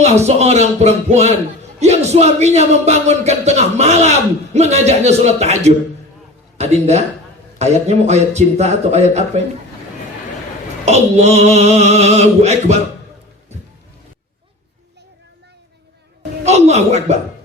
Tolonglah seorang perempuan yang suaminya membangunkan tengah malam mengajaknya sholat tahajud. Adinda, ayatnya mau ayat cinta atau ayat apa ini? Allahu Akbar. Allahu Akbar.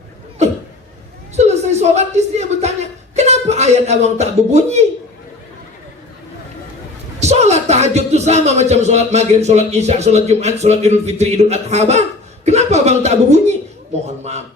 Selesai sholat istrinya bertanya, kenapa ayat abang tak berbunyi? Sholat tahajud itu sama macam sholat maghrib, sholat isya, sholat jumat, sholat idul fitri, idul adha, bang. Kenapa abang tak berbunyi? Mohon maaf,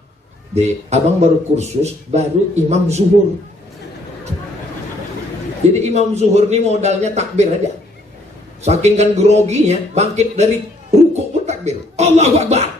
dek, abang baru kursus, baru imam zuhur. Jadi imam zuhur ini modalnya takbir aja. Saking kan groginya, bangkit dari rukuk pun takbir. Allahu Akbar.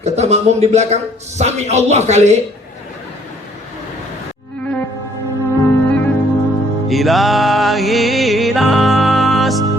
Kata makmum di belakang, Sami Allah kali. Ilahi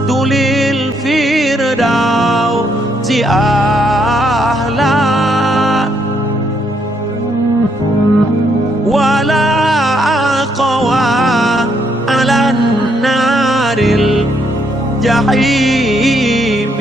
tulil firdausi ahla wala aqwa ala naril jahimi.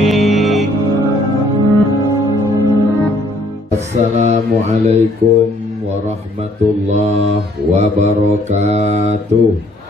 Assalamualaikum warahmatullahi wabarakatuh.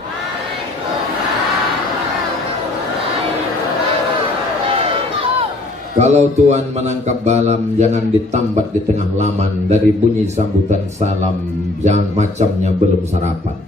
Kalau Tuhan menangkap balam, jangan ditambat di tengah laman. Dari bunyi sambutan salam, jangan macamnya belum sarapan.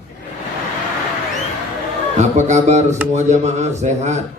Apa kabar semua jamaah? Sehat?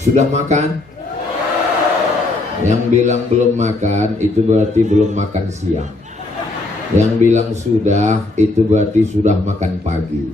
Sudah makan? Yang bilang belum makan, itu berarti belum makan siang. Yang bilang sudah, itu berarti sudah makan pagi.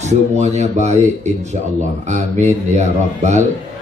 Semuanya baik insya Allah. Amin ya Rabbal.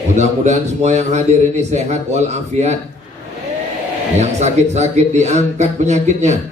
Mudah-mudahan semua yang hadir ini sehat walafiat. Yang sakit-sakit diangkat penyakitnya.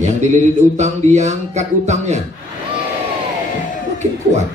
Yang dililit utang diangkat utangnya. Makin kuat.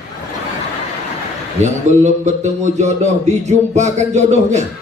Yang belum bertemu jodoh dijumpakan jodohnya.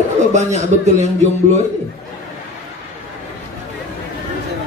Kenapa banyak betul yang jomblo ini?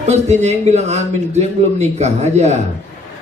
Mestinya yang bilang amin itu yang belum nikah aja.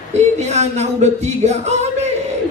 Ini anak udah 3, amin.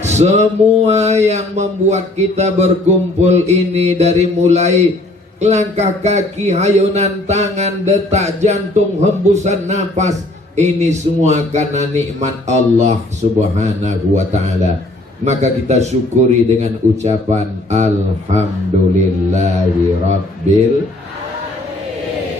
Semua yang membuat kita berkumpul ini, dari mulai langkah kaki, hayunan tangan, detak jantung, hembusan napas, ini semua karena nikmat Allah subhanahu wa ta'ala. Maka kita syukuri dengan ucapan Alhamdulillahi Rabbil.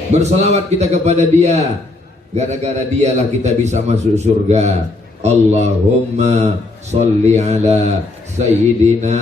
Berselawat kita kepada Dia. Gara-gara Dialah kita bisa masuk surga. Allahumma salli ala Sayyidina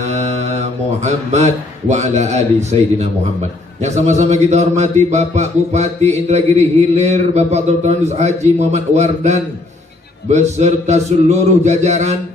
Muhammad wa ala ali Sayyidina Muhammad. Yang sama-sama kita hormati Bapak Bupati Indragiri Hilir, Bapak Dr. Haji Muhammad Wardan, beserta seluruh jajaran,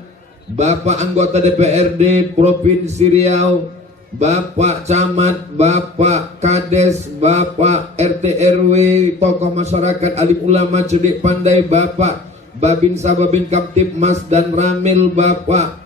Bapak anggota DPRD Provinsi Riau, Bapak Camat, Bapak Kades, Bapak RT RW, tokoh masyarakat, alim ulama, cerdik pandai, Bapak Babinsa, Babin Kaptip, Mas dan Ramil, Bapak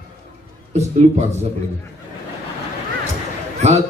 lupa siapa lagi,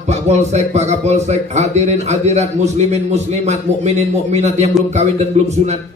Pak Polsek, Pak Kapolsek, hadirin hadirat, muslimin muslimat, mukminin mukminat yang belum kawin dan belum sunat,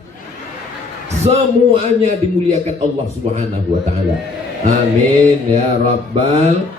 semuanya dimuliakan Allah Subhanahu wa ta'ala. Amin ya Rabbal.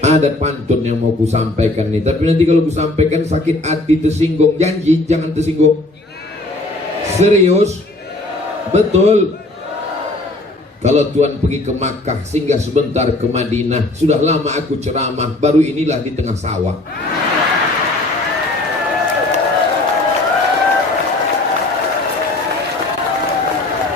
Ada pantun yang mau ku sampaikan nih, tapi nanti kalau ku sampaikan sakit hati, tersinggung. Janji jangan tersinggung. Serius? Betul. Kalau Tuhan pergi ke Makkah, singgah sebentar ke Madinah. Sudah lama aku ceramah, baru inilah di tengah sawah.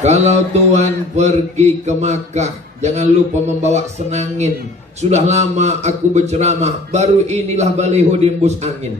Kalau Tuhan pergi ke Makkah, jangan lupa membawa senangin. Sudah lama aku berceramah, baru inilah baliho diembus angin.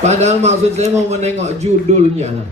Padahal maksud saya mau menengok judulnya.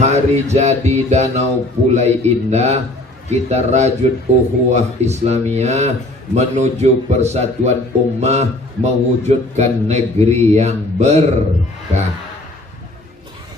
Hari jadi Danau Pulai Indah, kita rajut ukhuwah Islamiyah menuju persatuan ummah, mewujudkan negeri yang berkah.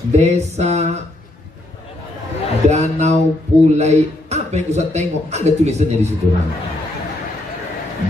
Desa Danau Pulai, apa yang Ustaz tengok? Ada tulisannya di situ.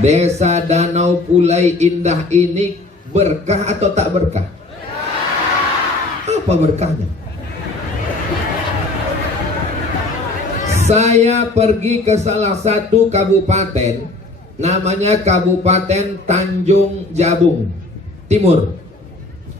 Desa Danau Pulai Indah ini berkah atau tak berkah? Apa berkahnya? Saya pergi ke salah satu kabupaten, namanya Kabupaten Tanjung Jabung Timur.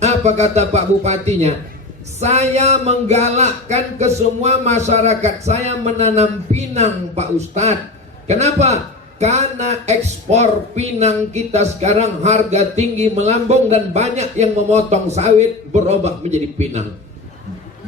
Apa kata Pak Bupatinya? Saya menggalakkan ke semua masyarakat saya menanam pinang, Pak Ustadz. Kenapa? Karena ekspor pinang kita sekarang harga tinggi melambung dan banyak yang memotong sawit berubah menjadi pinang.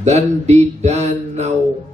Dan di Danau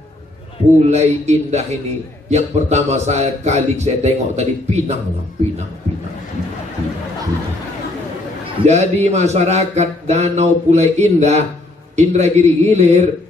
Pulai Indah ini yang pertama saya tengok tadi pinang. Jadi masyarakat Danau Pulai Indah, Indragiri Hilir,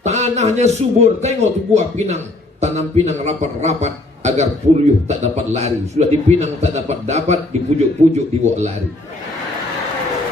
tanahnya subur. Tengok tuh buah pinang, tanam pinang rapat-rapat agar puyuh tak dapat lari. Sudah dipinang tak dapat, di pujuk-pujuk dibawa lari.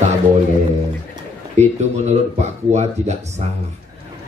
Tak boleh. Itu menurut Pak Kuat tidak sah.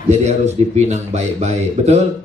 Jadi harus dipinang baik-baik. Betul?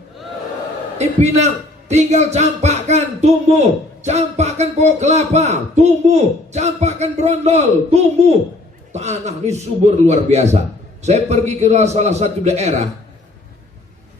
Dipinang, tinggal campakkan, tumbuh. Campakkan pohon kelapa, tumbuh. Campakkan brondol, tumbuh. Tanah ini subur luar biasa. Saya pergi ke salah satu daerah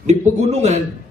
di pegunungan.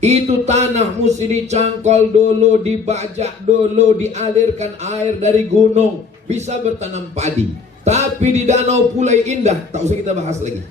Itu tanah mesti dicangkol dulu, dibajak dulu, dialirkan air dari gunung, bisa bertanam padi. Tapi di Danau Pulai Indah, tak usah kita bahas lagi.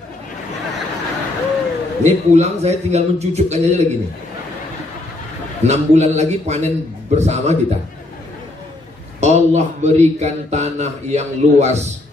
Ini pulang saya tinggal mencucukkan aja lagi nih. 6 bulan lagi panen bersama kita. Allah berikan tanah yang luas,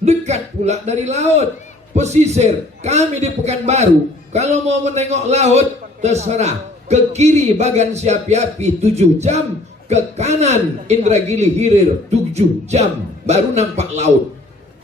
dekat pula dari laut, pesisir. Kami di Pekanbaru, kalau mau menengok laut, terserah. Ke kiri Bagan Siapi-api 7 jam, ke kanan Indragiri Hilir 7 jam, baru nampak laut.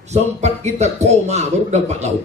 Sempat kita koma baru nampak laut.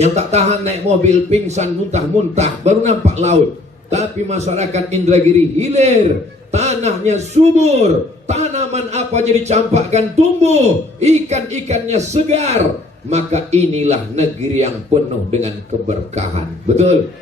Yang tak tahan naik mobil pingsan muntah-muntah baru nampak laut. Tapi masyarakat Indragiri Hilir, tanahnya subur, tanaman apa jadi campakkan tumbuh, ikan-ikannya segar. Maka inilah negeri yang penuh dengan keberkahan. Betul?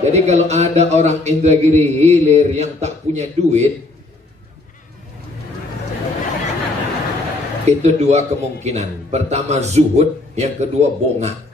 Jadi kalau ada orang Indragiri Hilir yang tak punya duit, itu 2 kemungkinan. Pertama zuhud, yang kedua bongak.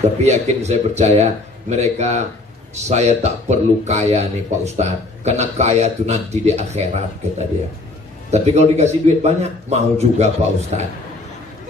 Tapi yakin saya percaya mereka, saya tak perlu kaya nih Pak Ustadz, karena kaya itu nanti di akhirat, kata dia. Tapi kalau dikasih duit banyak, mau juga Pak Ustadz.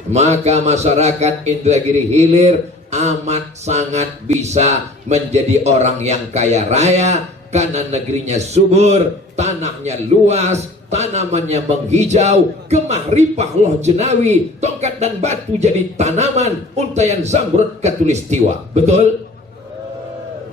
Maka masyarakat Indragiri Hilir amat sangat bisa menjadi orang yang kaya raya, karena negerinya subur, tanahnya luas, tanamannya menghijau, kemah ripah loh jenawi, tongkat dan batu jadi tanaman, untayan zamrud katulistiwa. Betul?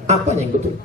Apa yang betul?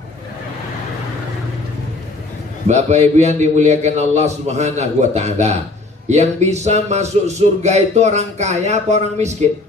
Bapak Ibu yang dimuliakan Allah Subhanahu wa Ta'ala, yang bisa masuk surga itu orang kaya apa orang miskin?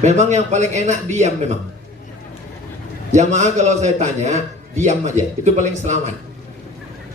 Memang yang paling enak diam memang. Jamaah kalau saya tanya, diam aja, itu paling selamat.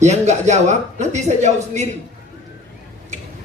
Yang nggak jawab, nanti saya jawab sendiri.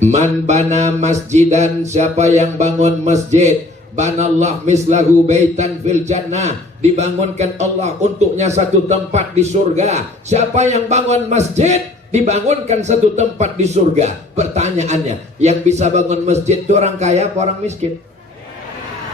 Man bana masjidan, siapa yang bangun masjid, banallah mislahu baitan fil jannah, dibangunkan Allah untuknya satu tempat di surga. Siapa yang bangun masjid, dibangunkan satu tempat di surga. Pertanyaannya, yang bisa bangun masjid itu orang kaya apa orang miskin?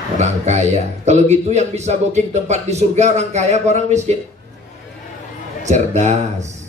Orang kaya. Kalau gitu yang bisa booking tempat di surga orang kaya apa orang miskin? Cerdas.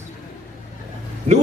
2,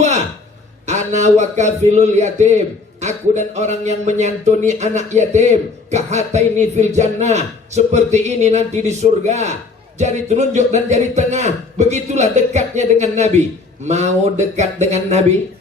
ana wa kafilul yatim, aku dan orang yang menyantuni anak yatim, kahataini fil jannah, seperti ini nanti di surga. Jari telunjuk dan jari tengah, begitulah dekatnya dengan Nabi. Mau dekat dengan Nabi?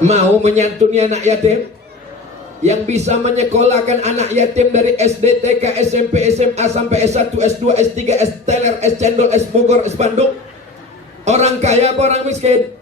Mau menyantuni anak yatim? Yang bisa menyekolahkan anak yatim dari SD, TK, SMP, SMA sampai S1, S2, S3, S teler, S cendol, S Bogor, S Bandung? Orang kaya apa orang miskin?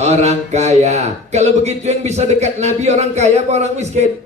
Orang kaya. Kalau begitu yang bisa dekat Nabi orang kaya apa orang miskin?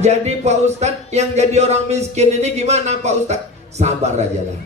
Jadi Pak Ustadz, yang jadi orang miskin ini gimana Pak Ustadz? Sabar aja lah.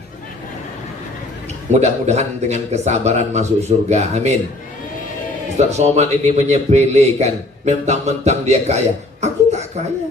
Mudah-mudahan dengan kesabaran masuk surga. Amin. Ustadz Somad ini menyepelekan, mentang-mentang dia kaya. Aku tak kaya.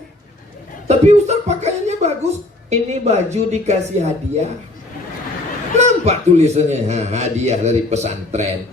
Tapi Ustaz pakaiannya bagus. Ini baju dikasih hadiah. Nampak tulisannya, hadiah dari pesantren.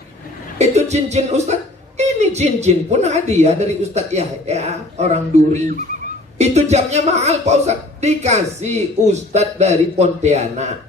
Itu cincin Ustaz. Ini cincin pun hadiah dari Ustaz Yahya, orang Duri. Itu jamnya mahal Pak Ustaz. Dikasih Ustaz dari Pontianak.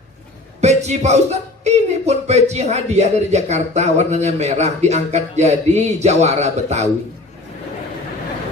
Peci Pak Ustaz, ini pun peci hadiah dari Jakarta, warnanya merah, diangkat jadi jawara Betawi.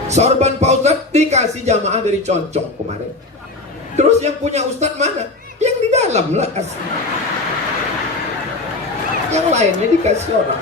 Sorban Pak Ustaz dikasih jamaah dari Concong kemarin. Terus yang punya Ustaz mana? Yang di dalam lah kasih. Yang lainnya dikasih orang.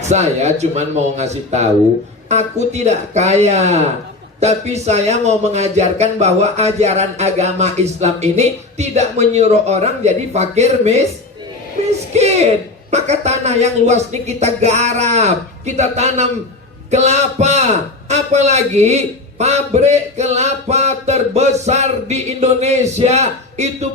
Saya cuman mau ngasih tahu, aku tidak kaya, tapi saya mau mengajarkan bahwa ajaran agama Islam ini tidak menyuruh orang jadi fakir miskin. Maka tanah yang luas ini kita garap, kita tanam kelapa, apalagi pabrik kelapa terbesar di Indonesia itu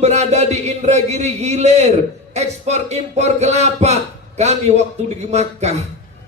berada di Indragiri Hilir. Ekspor impor kelapa. Kami waktu di Makkah,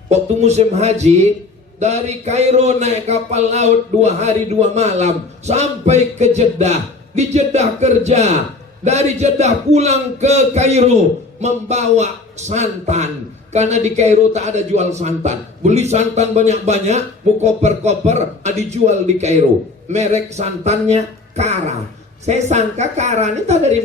waktu musim haji, dari Kairo naik kapal laut 2 hari 2 malam sampai ke Jeddah. Di Jeddah kerja, dari Jeddah pulang ke Kairo membawa santan, karena di Kairo tak ada jual santan. Beli santan banyak-banyak, koper-koper, dijual di Kairo. Merek santannya Kara. Saya sangka Kara ini tak dari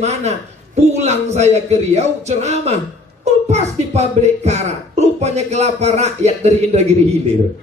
mana. Pulang saya ke Riau ceramah, pas di pabrik Kara, rupanya kelapa rakyat dari Indragiri Hilir.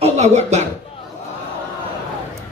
Allahu Akbar.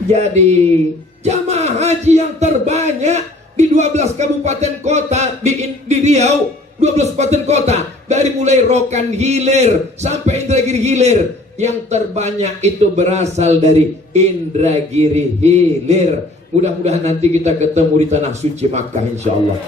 Jadi jamaah haji yang terbanyak di 12 kabupaten kota di Riau, 12 kabupaten kota, dari mulai Rokan Hilir sampai Indragiri Hilir, yang terbanyak itu berasal dari Indragiri Hilir. Mudah-mudahan nanti kita ketemu di tanah suci Makkah insyaallah.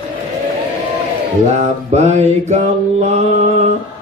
Labbaik Allahumma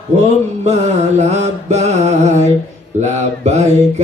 labbaik, labbaik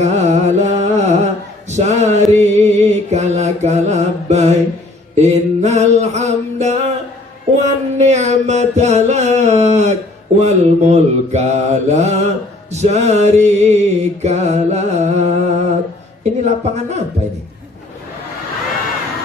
la syarika laka labbaik, innal hamda wan ni'mata lak wal mulka la syarika lak. Ini lapangan apa ini?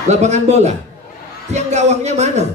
Lapangan bola. Tiang gawangnya mana?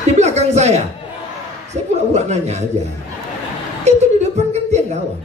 Di belakang saya. Saya pura-pura nanya aja. Itu di depan kan tiang gawang.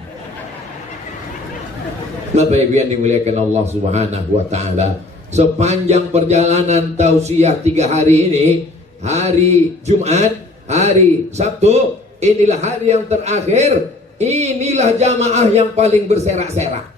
Bapak Ibu yang dimuliakan Allah Subhanahu wa taala, sepanjang perjalanan tausiah 3 hari ini, hari Jumat, hari Sabtu, inilah hari yang terakhir, inilah jamaah yang paling berserak-serak.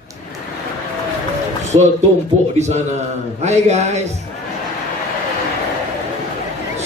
Setumpuk di sana. Hai guys.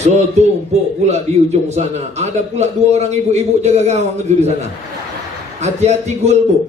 Setumpuk pula di ujung sana. Ada pula 2 orang ibu-ibu jaga gawang itu di sana. Hati-hati gol, Bu.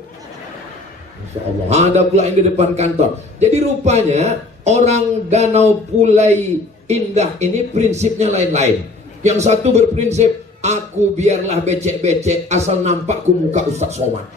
Insyaallah. Ada pula yang di depan kantor. Jadi rupanya orang Danau Pulai Indah ini prinsipnya lain-lain. Yang satu berprinsip, aku biarlah becek-becek asal nampakku muka Ustaz Somad.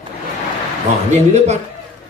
Nah, ini yang di depan.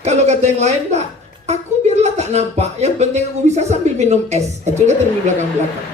Kalau kata yang lain, tak, aku biarlah tak nampak, yang penting aku bisa sambil minum es. Itu kata di belakang-belakang.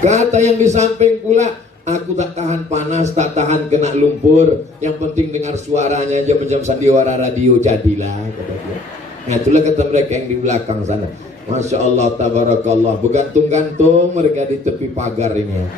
Kata yang di samping pula, aku tak tahan panas, tak tahan kena lumpur, yang penting dengar suaranya jam-jam sandiwara radio jadilah, kata dia. Nah, itulah kata mereka yang di belakang sana. Masya Allah, tabarakallah, bergantung-gantung mereka di tepi pagar ini.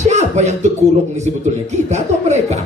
Siapa yang terkurung ini sebetulnya, kita atau mereka?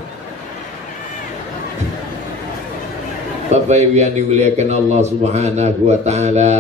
Bapak Ibu yang dimuliakan Allah Subhanahu wa taala,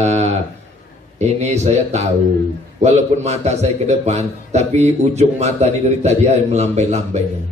ini saya tahu, walaupun mata saya ke depan, tapi ujung mata ini dari tadi ada melambai-lambainya.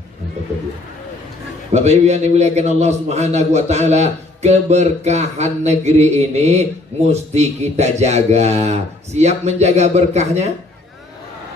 Bapak Ibu yang dimuliakan Allah Subhanahu wa taala, keberkahan negeri ini mesti kita jaga. Siap menjaga berkahnya?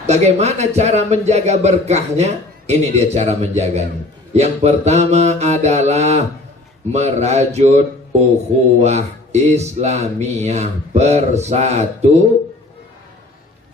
Bagaimana cara menjaga berkahnya? Ini dia cara menjaganya. Yang pertama adalah merajut ukhuwah Islamiyah bersatu.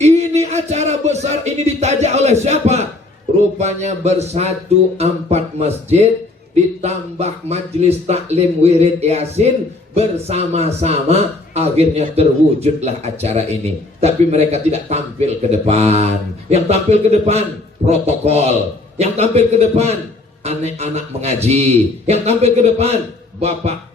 Ini acara besar ini ditajak oleh siapa? Rupanya bersatu 4 masjid ditambah majelis taklim wirid yasin bersama-sama, akhirnya terwujudlah acara ini. Tapi mereka tidak tampil ke depan. Yang tampil ke depan protokol, yang tampil ke depan anak-anak mengaji, yang tampil ke depan Bapak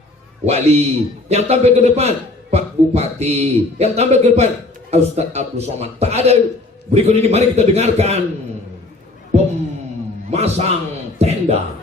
Wali, yang tampil ke depan Pak Bupati, yang tampil ke depan Ustadz Abdul Somad. Tak ada. Berikut ini mari kita dengarkan pemasang tenda.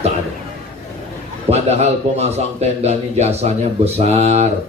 Tak ada. Padahal pemasang tenda ini jasanya besar.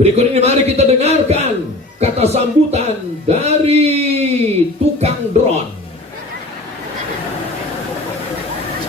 Berikut ini mari kita dengarkan kata sambutan dari tukang drone.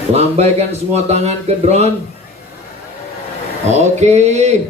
Lambaikan semua tangan ke drone. Oke.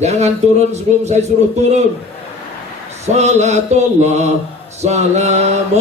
Jangan turun sebelum saya suruh turun. Salatullah, salamullah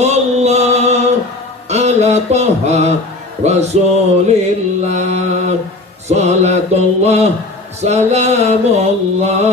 ala Taha Rasulillah. Salatullah, salamullah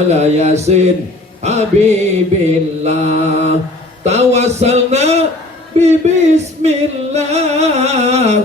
ala Yasin Habibillah. Tawassalna bismillah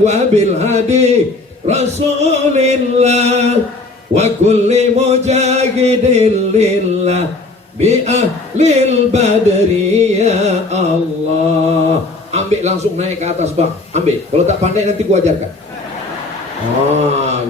wa bil hadi Rasulillah wa kulli mujahidin lillah bi ahlil badri ya Allah. Ambil langsung naik ke atas bang, ambil. Kalau tak pandai nanti gua ajarkan.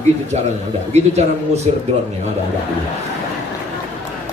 Gitu caranya. Udah, gitu cara mengusir drone-nya. Ada.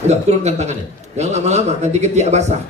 Udah, turunkan tangannya. Jangan lama-lama, nanti ketiak basah.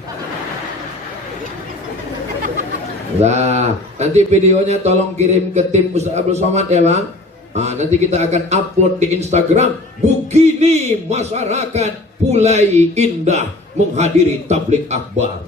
Nah, nanti videonya tolong kirim ke tim Ustaz Abdul Somad ya bang. Nanti kita akan upload di Instagram. Begini masyarakat Pulai Indah menghadiri tabligh akbar.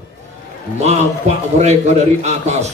Nampak mereka dari atas.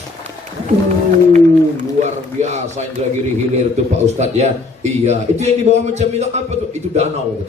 Luar biasa Indragiri Hilir tuh Pak Ustadz ya. Iya, itu yang di bawah macam itu apa tuh? Itu danau.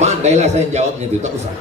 Pandailah saya jawabnya itu, tak usah.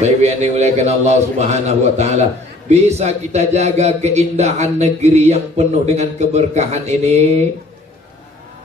Baik yang dimuliakan Allah Subhanahu wa taala, bisa kita jaga keindahan negeri yang penuh dengan keberkahan ini.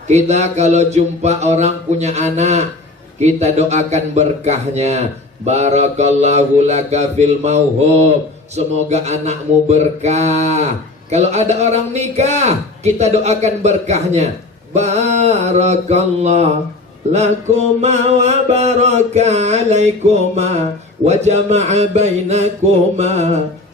Kita kalau jumpa orang punya anak, kita doakan berkahnya. Barakallahu laka fil mauhub, semoga anakmu berkah. Kalau ada orang nikah, kita doakan berkahnya. Barakallahu lakuma wa baraka alaikuma wa jama'a bainakuma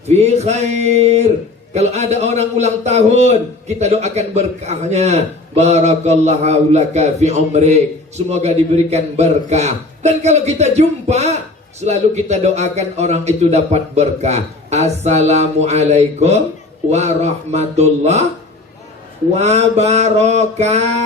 fi khair. Kalau ada orang ulang tahun, kita doakan berkahnya. Barakallahu laka fi umrik, semoga diberikan berkah. Dan kalau kita jumpa, selalu kita doakan orang itu dapat berkah. Assalamualaikum warahmatullahi wabarakatuh.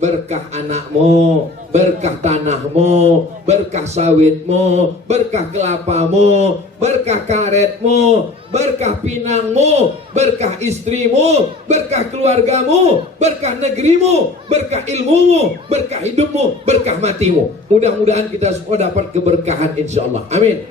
Berkah anakmu, berkah tanahmu, berkah sawitmu, berkah kelapamu, berkah karetmu, berkah pinangmu, berkah istrimu, berkah keluargamu, berkah negerimu, berkah ilmumu, berkah hidupmu, berkah matimu. Mudah-mudahan kita semua dapat keberkahan insyaallah. Amin.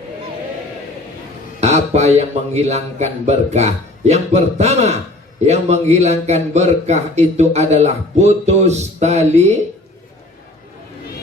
Apa yang menghilangkan berkah? Yang pertama, yang menghilangkan berkah itu adalah putus tali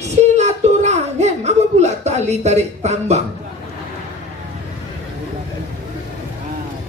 silaturahim. Apa pula tali tarik tambang?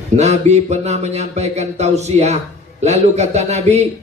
Nabi pernah menyampaikan tausiah, lalu kata Nabi,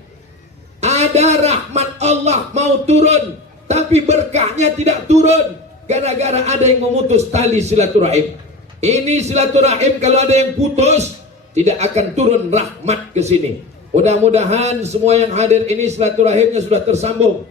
ada rahmat Allah mau turun, tapi berkahnya tidak turun gara-gara ada yang memutus tali silaturahim. Ini silaturahim kalau ada yang putus, tidak akan turun rahmat ke sini. Mudah-mudahan semua yang hadir ini silaturahimnya sudah tersambung.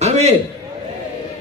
Amin.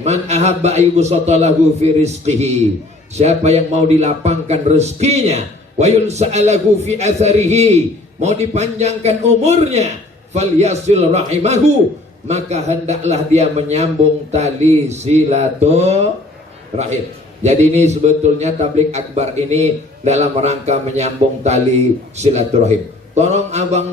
Man ahabba ayyubsata lahu fi rizqihi, siapa yang mau dilapangkan rezekinya, wa yunsa'alahu fi atharihi, mau dipanjangkan umurnya, falyasil rahimahu, maka hendaklah dia menyambung tali silaturahim. Jadi ini sebetulnya tabligh akbar ini dalam rangka menyambung tali silaturahim. Tolong abang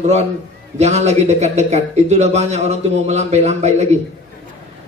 drone jangan lagi dekat-dekat. Itu udah banyak orang tuh mau melambai-lambai lagi.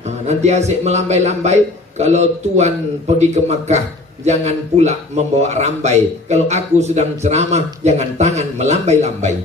Nanti asik melambai-lambai. Kalau tuan pergi ke Makkah, jangan pula membawa rambai. Kalau aku sedang ceramah, jangan tangan melambai-lambai.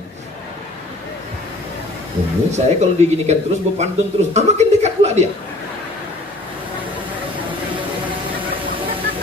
Saya kalau diginikan terus, berpantun terus, makin dekat pula dia.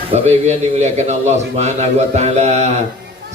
Bapak Ibu yang dimuliakan Allah Subhanahu wa taala,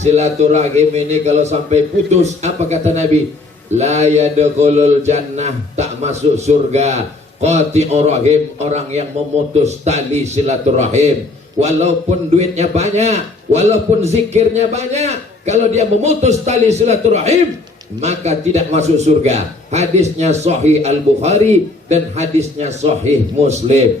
silaturahim ini kalau sampai putus, apa kata Nabi? La yadkhulul jannah, tak masuk surga. Qati'ur rahim, orang yang memutus tali silaturahim. Walaupun duitnya banyak, walaupun zikirnya banyak, kalau dia memutus tali silaturahim, maka tidak masuk surga. Hadisnya Sahih Al-Bukhari dan hadisnya Sahih Muslim.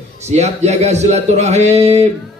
Siap jaga silaturahim,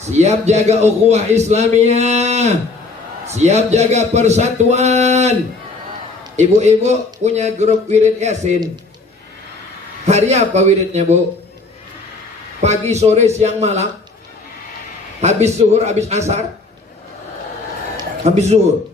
siap jaga ukhuwah Islamiyah, siap jaga persatuan. Ibu-ibu punya grup wirid Yasin. Hari apa wiridnya, Bu? Pagi, sore, siang, malam? Habis zuhur, habis asar? Habis zuhur.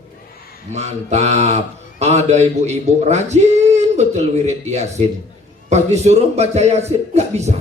Mantap. Ada ibu-ibu rajin betul wirid Yasin. Pas disuruh baca Yasin nggak bisa.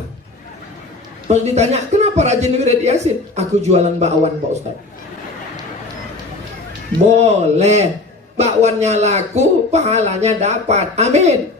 Pas ditanya kenapa rajin wirid Yasin, aku jualan bakwan Pak Ustaz. Boleh, bakwannya laku, pahalanya dapat. Amin.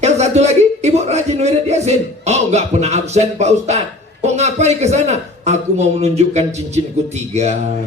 Yang satu lagi, ibu rajin wirid Yasin. Oh, nggak pernah absen Pak Ustaz. Oh, ngapain ke sana? Aku mau menunjukkan cincinku 3.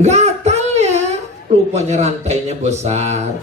Gatal ya, rupanya rantainya besar.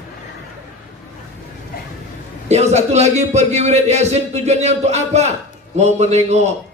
Yang satu lagi pergi wirid Yasin tujuannya untuk apa? Mau menengok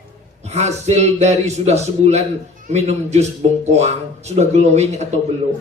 hasil dari sudah sebulan minum jus bengkoang, sudah glowing atau belum.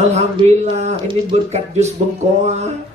Alhamdulillah, ini berkat jus bengkoang.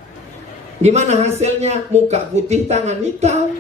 Gimana hasilnya? Muka putih, tangan hitam.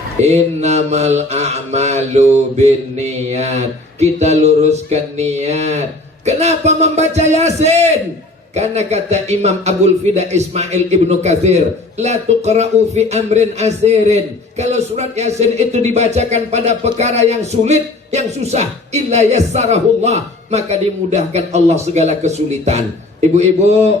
Innamal a'malu binniyat. Kita luruskan niat. Kenapa membaca Yasin? Karena kata Imam Abul Fida Ismail Ibnu Katsir, la tuqra'u fi amrin asirin. Kalau surat Yasin itu dibacakan pada perkara yang sulit, yang susah, illa yassarahullah, maka dimudahkan Allah segala kesulitan. Ibu-ibu,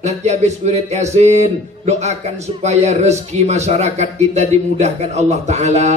nanti habis wirid Yasin, doakan supaya rezeki masyarakat kita dimudahkan Allah Ta'ala.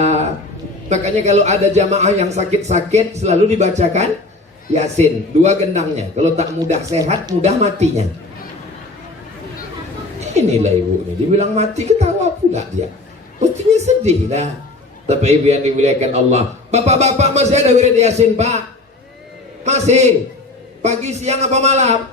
Makanya kalau ada jamaah yang sakit-sakit, selalu dibacakan Yasin, 2 gendangnya. Kalau tak mudah sehat, mudah matinya. Inilah ibu ini, dibilang mati, ketawa pula dia. Mestinya sedih lah. Tapi ibu yang dimuliakan Allah, bapak-bapak masih ada wirid Yasin, Pak? Masih? Pagi, siang, apa malam?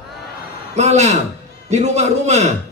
Malam. Di rumah-rumah.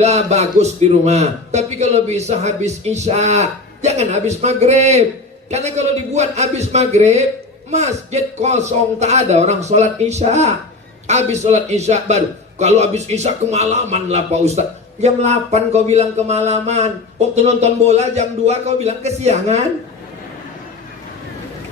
Dah bagus di rumah. Tapi kalau bisa habis Isya, jangan habis maghrib. Karena kalau dibuat habis maghrib, masjid kosong, tak ada orang sholat Isya. Habis sholat Isya baru. Kalau habis Isya kemalaman lah Pak Ustaz. Jam 8 kau bilang kemalaman. Waktu nonton bola jam 2 kau bilang kesiangan.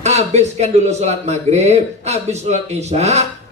Habiskan dulu sholat maghrib, habis sholat Isya,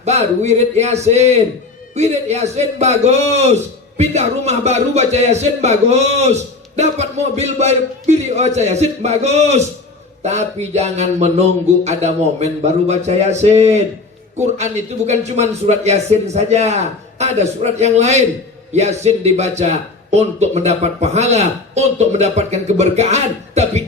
baru wirid Yasin. Wirid Yasin bagus. Pindah rumah baru baca Yasin bagus. Dapat mobil baru pilih baca Yasin bagus. Tapi jangan menunggu ada momen baru baca Yasin. Quran itu bukan cuma surat Yasin saja. Ada surat yang lain. Yasin dibaca untuk mendapat pahala, untuk mendapatkan keberkahan. Tapi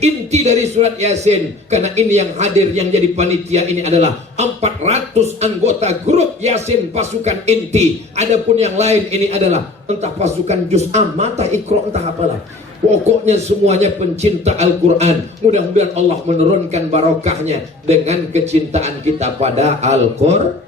inti dari surat Yasin, karena ini yang hadir, yang jadi panitia ini adalah 400 anggota grup Yasin pasukan inti. Adapun yang lain ini adalah entah pasukan juz amma, entah ikro, entah apalah. Pokoknya semuanya pencinta Al-Quran. Mudah-mudahan Allah menurunkan barokahnya dengan kecintaan kita pada Al-Quran.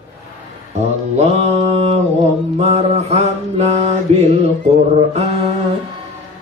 Allahumma arhamna bil Quran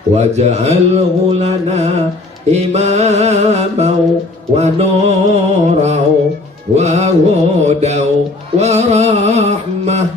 waj'alhu lana imaman wa nuran wa hudan wa rahmah.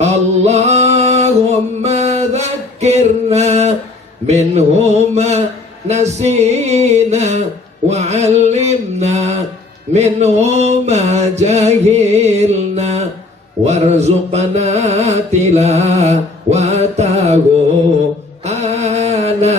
Allahumma dzakkirna minhuma nasina wa 'allimna minhuma jahilna warzuqna tilawatahu ana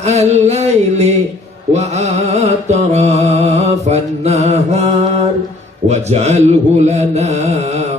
al-laili wa atrafan nahar waj'alhu lana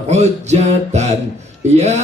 hujjatan ya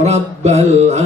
rabbal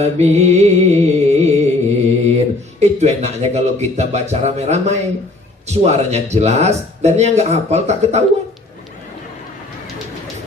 alamin. Itu enaknya kalau kita baca ramai-ramai, suaranya jelas dan yang nggak hafal tak ketahuan.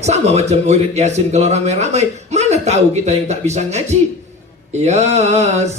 Sama macam wirid Yasin kalau ramai-ramai, mana tahu kita yang tak bisa ngaji. Yasin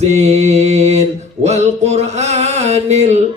wal Qur'anil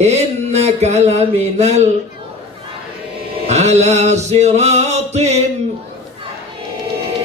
innaka laminal ala siratim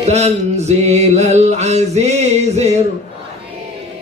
tanzilal azizir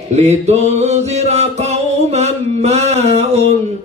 litunzira qauman ma'un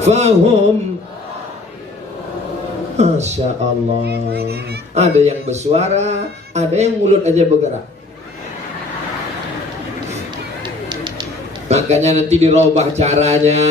fahum. Masya Allah. Ada yang bersuara, ada yang mulut aja bergerak. Makanya nanti dirubah caranya.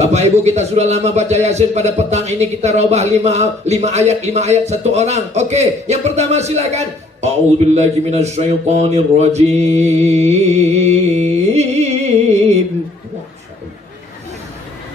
Bapak Ibu, kita sudah lama baca Yasin, pada petang ini kita rubah 5 ayat satu orang. Oke, yang pertama silakan. A'udzubillahi minasyaitonir rajim.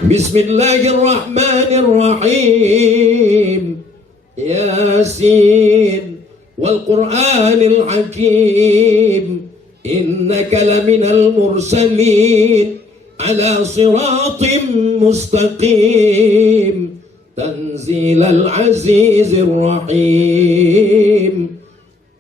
Bismillahirrahmanirrahim. Yasin wal Qur'anil hakim innaka laminal mursalin ala siratim mustaqim tanzilal azizir rahim.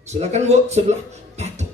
Silakan Bu, sebelah batu.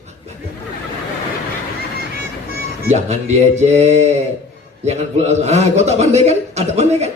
Jangan diejek. Jangan pulang. Kau tak pandai kan? Tak pandai kan?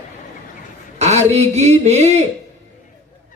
Hari gini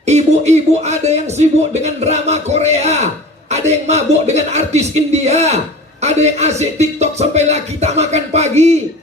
ibu-ibu ada yang sibuk dengan drama Korea, ada yang mabuk dengan artis India, ada yang asik TikTok sampai laki tak makan pagi.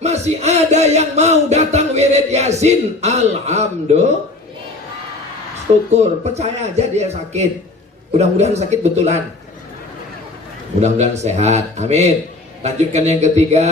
Masih ada yang mau datang wirid Yasin. Alhamdulillah. Syukur, percaya aja dia sakit. Mudah-mudahan sakit betulan. Mudah-mudahan sehat. Amin. Lanjutkan yang ketiga,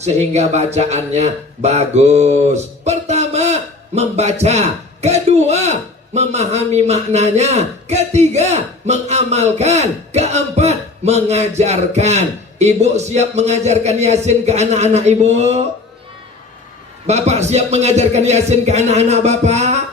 sehingga bacaannya bagus. Pertama, membaca. Kedua, memahami maknanya. Ketiga, mengamalkan. Keempat, mengajarkan. Ibu siap mengajarkan Yasin ke anak-anak ibu? Bapak siap mengajarkan Yasin ke anak-anak bapak?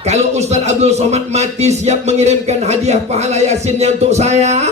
Kalau Ustaz Abdul Somad mati, siap mengirimkan hadiah pahala Yasinnya untuk saya?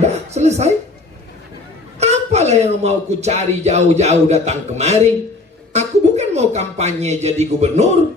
Dah, selesai. Apalah yang mau ku cari jauh-jauh datang kemari? Aku bukan mau kampanye jadi gubernur.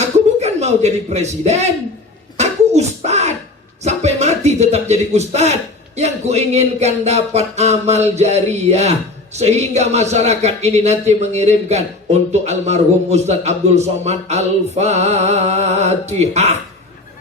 Aku bukan mau jadi presiden. Aku ustad. Sampai mati tetap jadi ustad. Yang kuinginkan dapat amal jariah. Sehingga masyarakat ini nanti mengirimkan untuk almarhum Ustaz Abdul Somad Al-Fatihah.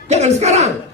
Jangan sekarang.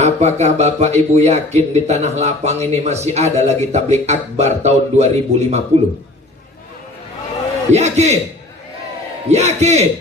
Apakah Bapak Ibu yakin di tanah lapang ini masih ada lagi tabligh akbar tahun 2050? Yakin? Yakin?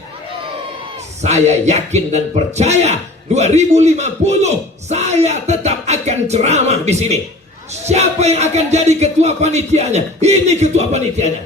Saya yakin dan percaya 2050 saya tetap akan ceramah di sini. Siapa yang akan jadi ketua panitianya? Ini ketua panitianya.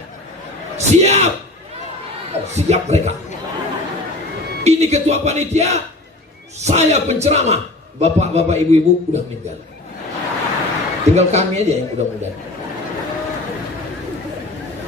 Siap? Siap mereka. Ini ketua panitia, saya penceramah. Bapak-bapak, ibu-ibu udah meninggal. Tinggal kami aja yang udah muda.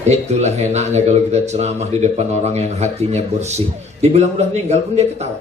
Itulah enaknya kalau kita ceramah di depan orang yang hatinya bersih. Dibilang udah meninggal pun dia ketawa.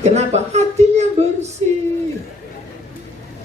Kenapa? Hatinya bersih.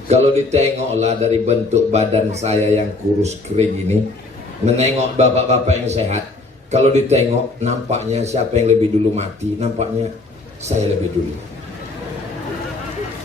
Kalau ditengoklah dari bentuk badan saya yang kurus kering ini, menengok bapak-bapak yang sehat. Kalau ditengok nampaknya siapa yang lebih dulu mati, nampaknya saya lebih dulu.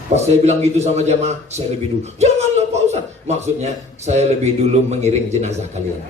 Pas saya bilang gitu sama jamaah, saya lebih dulu. Janganlah Pak Ustaz. Maksudnya saya lebih dulu mengiring jenazah kalian.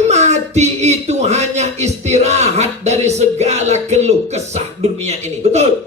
Mati itu hanya istirahat dari segala keluh kesah dunia ini. Betul?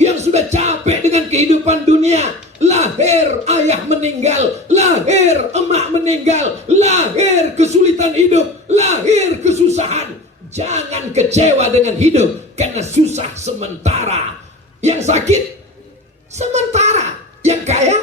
Yang sudah capek dengan kehidupan dunia, lahir ayah meninggal, lahir emak meninggal, lahir kesulitan hidup, lahir kesusahan. Jangan kecewa dengan hidup, karena susah sementara. Yang sakit sementara, yang kaya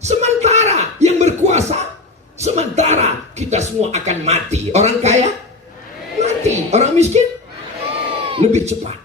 sementara, yang berkuasa sementara. Kita semua akan mati. Orang kaya mati, orang miskin lebih cepat.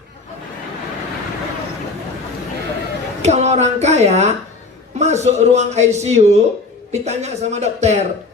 Kalau orang kaya masuk ruang ICU, ditanya sama dokter,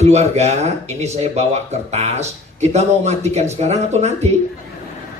keluarga, ini saya bawa kertas, kita mau matikan sekarang atau nanti?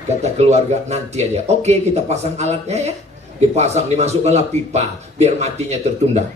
Kata keluarga, nanti aja. Oke, kita pasang alatnya ya. Dipasang, dimasukkanlah pipa biar matinya tertunda.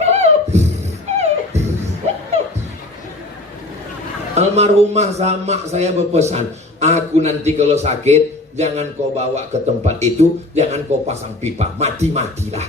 Almarhumah sama saya berpesan, aku nanti kalau sakit jangan kau bawa ke tempat itu, jangan kau pasang pipa, mati-matilah.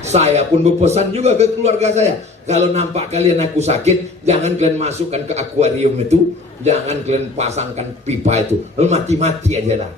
Saya pun berpesan juga ke keluarga saya, kalau nampak kalian aku sakit, jangan kalian masukkan ke akuarium itu, jangan kalian pasangkan pipa itu, lalu mati-mati aja lah.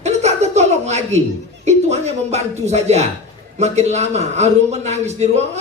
Karena tak ada tolong lagi, itu hanya membantu saja. Makin lama Arul menangis di ruang,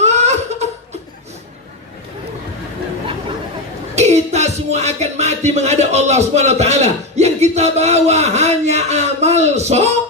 kita semua akan mati menghadap Allah Subhanahu wa taala. Yang kita bawa hanya amal soleh,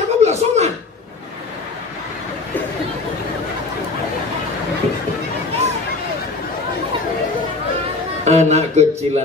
apa pula somat. Anak kecil.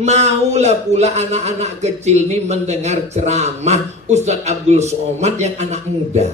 Maulah pula anak-anak kecil ini mendengar ceramah Ustadz Abdul Somad yang anak muda.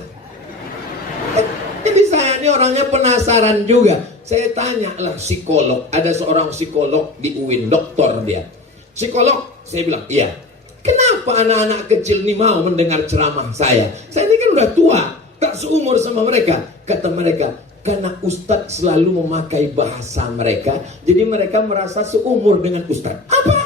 Jadi saya ini orangnya penasaran juga. Saya tanya lah psikolog, ada seorang psikolog di UIN, doktor dia. Psikolog, saya bilang, iya. Kenapa anak-anak kecil ini mau mendengar ceramah saya? Saya ini kan udah tua, tak seumur sama mereka. Kata mereka, karena Ustadz selalu memakai bahasa mereka, jadi mereka merasa seumur dengan Ustadz. Apa?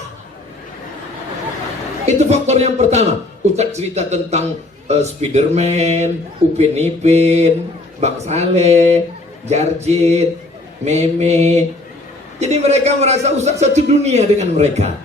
Itu faktor yang pertama. Ustadz cerita tentang Spiderman, Upin Ipin, Bang Saleh, Jarjit, Meme. Jadi mereka merasa Ustadz satu dunia dengan mereka.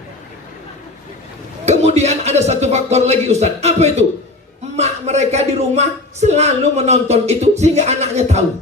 Kemudian ada satu faktor lagi Ustadz. Apa itu? Emak mereka di rumah selalu menonton itu sehingga anaknya tahu.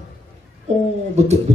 Oh betul.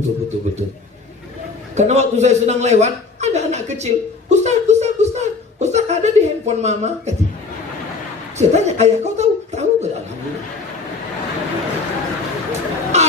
Karena waktu saya sedang lewat, ada anak kecil, Ustadz ada di handphone mama. Saya tanya, ayah kau tahu? Tahu. Alhamdulillah.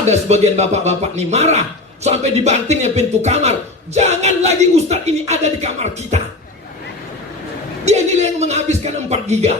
Ada sebagian bapak-bapak nih marah sampai dibantingnya pintu kamar. Jangan lagi Ustadz ini ada di kamar kita. Dia nilai yang menghabiskan 4 giga.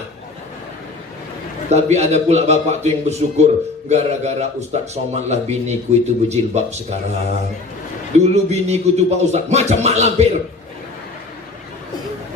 Tapi ada pula bapak tuh yang bersyukur, gara-gara Ustadz Somad lah biniku itu berjilbab sekarang. Dulu biniku tuh Pak Ustadz macam mak lampir.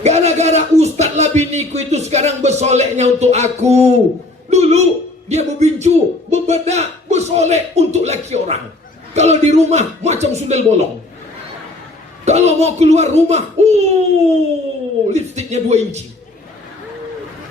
Gara-gara Ustadz lah biniku itu sekarang bersoleknya untuk aku. Dulu dia berbincu, berbedak, bersolek untuk laki orang. Kalau di rumah macam sundel bolong. Kalau mau keluar rumah, lipstiknya 2 inci.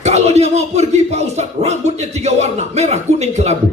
Kalau dia mau pergi Pak Ustadz, rambutnya 3 warna, merah, kuning, kelabu.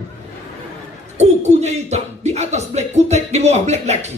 Kukunya hitam, di atas black kutek, di bawah black laki.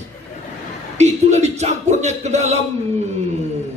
Itulah dicampurnya ke dalam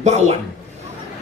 bakwan.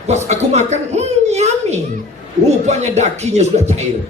Pas aku makan, yummy. Rupanya dakinya sudah cair.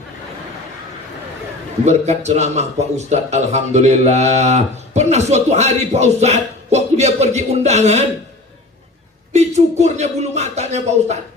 Berkat ceramah Pak Ustadz, alhamdulillah. Pernah suatu hari Pak Ustadz, waktu dia pergi undangan, dicukurnya bulu matanya Pak Ustadz.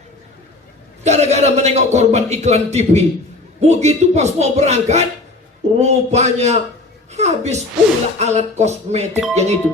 Gara-gara menengok korban iklan TV. Begitu pas mau berangkat, rupanya habis pula alat kosmetik yang itu.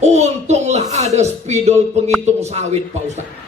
Untunglah ada spidol penghitung sawit Pak Ustadz.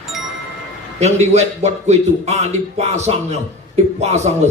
Yang di whiteboardku itu, dipasangnya. Dipasang.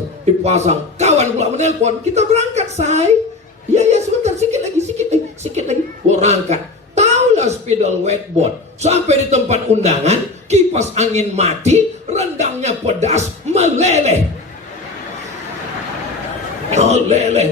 Kawan pula menelpon, kita berangkat say. Ya sebentar, sikit lagi. Berangkat. Taulah spidol whiteboard. Sampai di tempat undangan, kipas angin mati, rendangnya pedas, meleleh.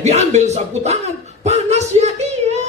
Diambil sapu tangan, panas ya, iya.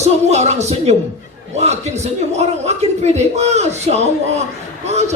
Semua orang senyum. Makin senyum orang makin pede. Masya Allah,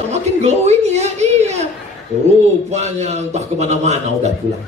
makin glowing ya, iya. Rupanya entah kemana-mana udah pulang.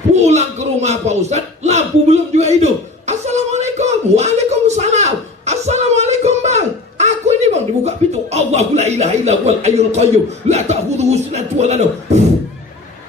Pulang ke rumah Pak Ustadz, lampu belum juga hidup. Assalamualaikum. Waalaikumsalam. Assalamualaikum bang. Aku ini bang, dibuka pintu. Allahu la ilaha illa huwal hayyul qayyum la ta'khudhuhu sinatun wa la nawm.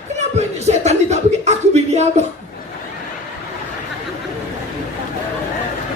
Kenapa ini setan ditabrak? Aku bini abang.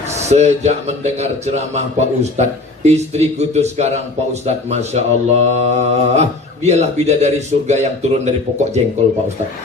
Sejak mendengar ceramah Pak Ustadz, istriku tuh sekarang Pak Ustadz, Masya Allah, dialah bidadari surga yang turun dari pokok jengkol Pak Ustadz.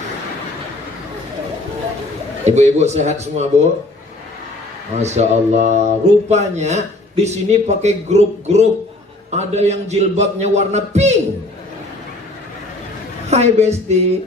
Ibu-ibu sehat semua Bu? Masya Allah. Rupanya di sini pakai grup-grup. Ada yang jilbabnya warna pink. Hai Besti.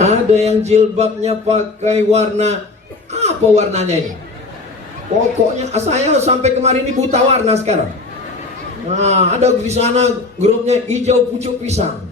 Ada yang jilbabnya pakai warna apa warnanya ini? Pokoknya saya sampai kemarin ini buta warna sekarang. Nah, ada di sana grupnya hijau pucuk pisang.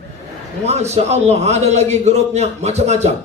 Masya Allah, ada lagi grupnya macam-macam.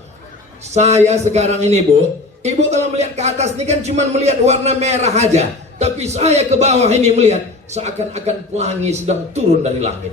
Saya sekarang ini Bu, Ibu kalau melihat ke atas ini kan cuma melihat warna merah aja. Tapi saya ke bawah ini melihat seakan-akan pelangi sedang turun dari langit.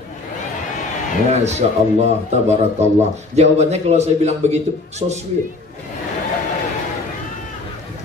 Masya Allah, tabarakallah. Jawabannya kalau saya bilang begitu, so sweet.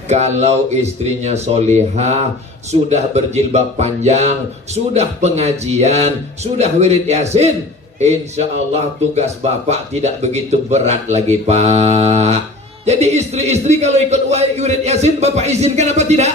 Kalau istrinya solihah, sudah berjilbab panjang, sudah pengajian, sudah wirid yasin, insya Allah tugas bapak tidak begitu berat lagi, Pak. Jadi istri-istri kalau ikut wirid yasin, bapak izinkan apa tidak?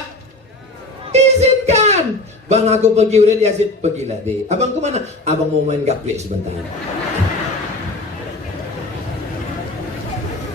Izinkan. Bang, aku pergi wirid yasin. Pergilah deh. Abang kemana? Abang mau main gaplek sebentar.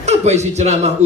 Apa isi ceramah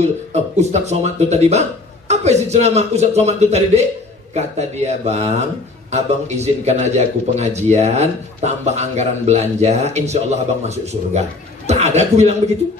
Ustadz Somad itu tadi, Bang? Apa isi ceramah Ustadz Somad itu tadi, Dek? Kata dia, Bang, abang izinkan aja aku pengajian, tambah anggaran belanja, insya Allah abang masuk surga. Tak ada aku bilang begitu.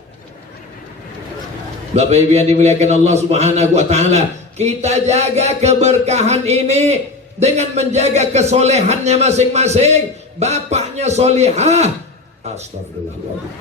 Bapak Ibu yang dimuliakan Allah Subhanahu wa Ta'ala, kita jaga keberkahan ini dengan menjaga kesolehannya masing-masing. Bapaknya solihah, astagfirullahaladzim.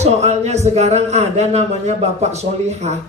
Soalnya sekarang ada namanya bapak solihah.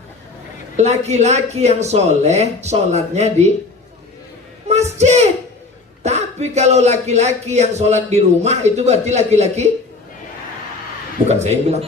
Laki-laki yang soleh, sholatnya di masjid. Tapi kalau laki-laki yang sholat di rumah, itu berarti laki-laki. Bukan saya yang bilang.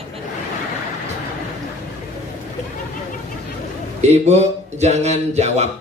Ibu jangan jawab,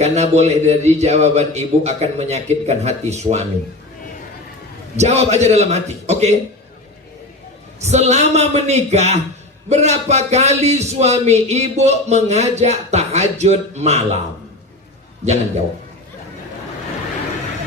karena boleh jadi jawaban ibu akan menyakitkan hati suami. Jawab aja dalam hati, oke? Selama menikah, berapa kali suami ibu mengajak tahajud malam? Jangan jawab.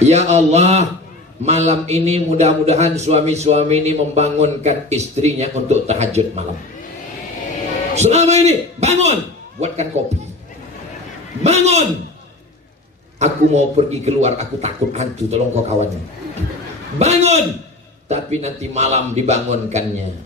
Ya Allah, malam ini mudah-mudahan suami-suami ini membangunkan istrinya untuk tahajud malam. Selama ini, bangun! Buatkan kopi. Bangun. Aku mau pergi keluar, aku takut hantu, tolong kau kawannya. Bangun. Tapi nanti malam dibangunkannya.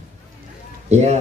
Ya.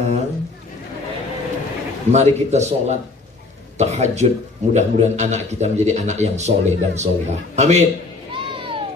Mari kita sholat tahajud. Mudah-mudahan anak kita menjadi anak yang soleh dan solehah. Amin.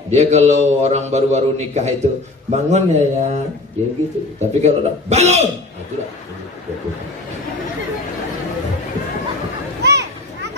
Dia kalau orang baru-baru nikah itu, bangun ya. Dia gitu. Tapi kalau udah bangun.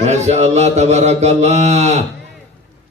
Masya Allah, tabarakallah.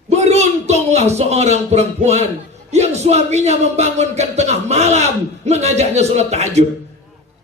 Beruntunglah seorang perempuan yang suaminya membangunkan tengah malam, mengajaknya sholat tahajud.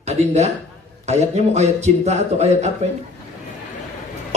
Adinda, ayatnya mau ayat cinta atau ayat apa ini?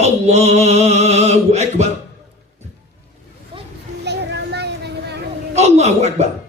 Allahu Akbar. Allahu Akbar.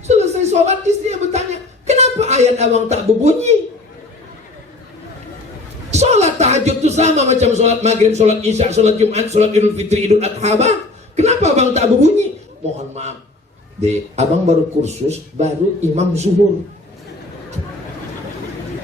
Selesai sholat, istrinya bertanya, kenapa ayat abang tak berbunyi? Sholat tahajud itu sama macam sholat maghrib, sholat isya, sholat jumat, sholat idul fitri, idul adha, Bang. Kenapa abang tak berbunyi? Mohon maaf, Dek, abang baru kursus, baru imam zuhur.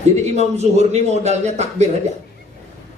Jadi imam zuhur ini modalnya takbir aja.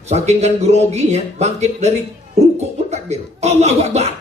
Saking kan groginya, bangkit dari rukuk pun takbir. Allahu Akbar.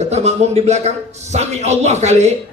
Kata makmum di belakang, Sami Allah kali.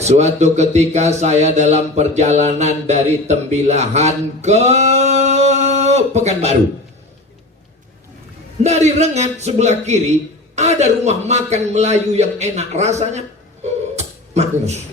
Suatu ketika saya dalam perjalanan dari Tembilahan ke Pekanbaru. Dari Rengat sebelah kiri ada rumah makan Melayu yang enak rasanya, manis.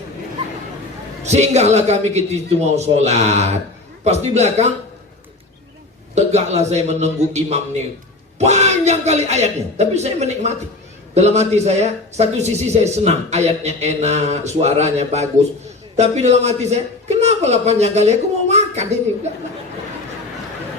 Singgahlah kami ke situ mau sholat. Pas di belakang, tegaklah saya menunggu imam nih. Panjang kali ayatnya, tapi saya menikmati. Dalam hati saya, satu sisi saya senang, ayatnya enak, suaranya bagus. Tapi dalam hati saya, kenapa lah panjang kali, aku mau makan ini.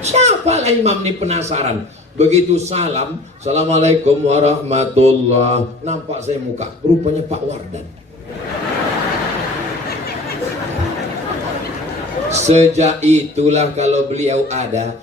Siapa lah imam ini, penasaran. Begitu salam, Assalamualaikum warahmatullah. Nampak saya muka, rupanya Pak Wardan. Sejak itulah kalau beliau ada,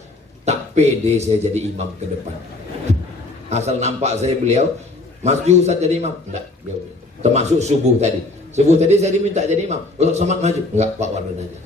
tak pede saya jadi imam ke depan. Asal nampak saya beliau, maju Ustaz jadi imam? Enggak, termasuk subuh tadi. Subuh tadi saya diminta jadi imam. Ustaz Somad maju? Enggak, Pak Wardan aja.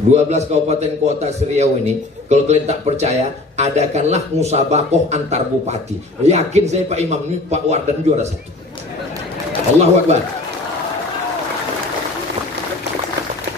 12 kabupaten kota Seriau ini, kalau kalian tak percaya, adakanlah musabakoh antar bupati. Yakin saya Pak Imam ini, Pak Wardan juara 1. Allahu Akbar.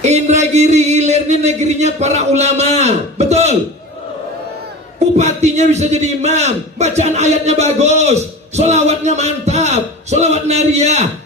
Indragiri Hilir ini negerinya para ulama, betul? Bupatinya bisa jadi imam, bacaan ayatnya bagus, sholawatnya mantap, sholawat nariyah.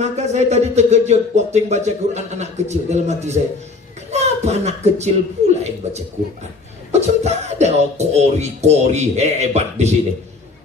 Maka saya tadi terkejut waktu yang baca Quran anak kecil. Dalam hati saya, kenapa anak kecil pula yang baca Quran? Macam tak ada kori-kori hebat di sini.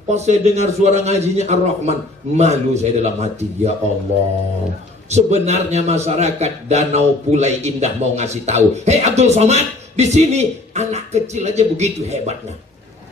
Pas saya dengar suara ngajinya Ar-Rahman, malu saya dalam hati. Ya Allah, sebenarnya masyarakat Danau Pulai Indah mau ngasih tahu, hei Abdul Somad, di sini anak kecil aja begitu hebatnya,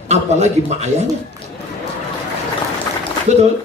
apalagi mak ayahnya. Betul?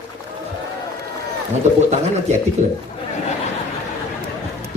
Mau tepuk tangan hati-hati kalian.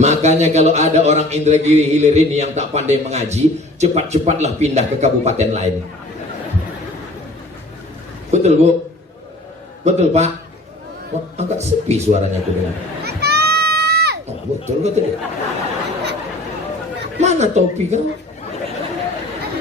Makanya kalau ada orang Indragiri Hilir ini yang tak pandai mengaji, cepat-cepatlah pindah ke kabupaten lain. Betul Bu? Betul Pak? Oh, agak sepi suaranya tuh dengar. Oh, betul betul. Mana topi kamu?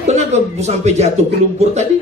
Kenapa sampai jatuh ke lumpur tadi?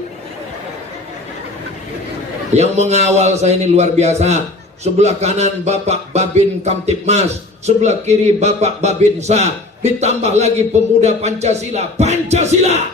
Yang mengawal saya ini luar biasa. Sebelah kanan Bapak Babin Kamtipmas, sebelah kiri Bapak Babin Sa, ditambah lagi pemuda Pancasila. Pancasila.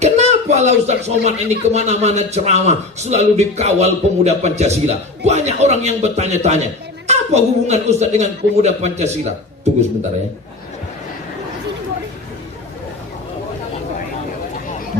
Kenapa lah Ustaz Somad ini kemana-mana ceramah selalu dikawal pemuda Pancasila? Banyak orang yang bertanya-tanya, apa hubungan Ustaz dengan pemuda Pancasila? Tunggu sebentar ya.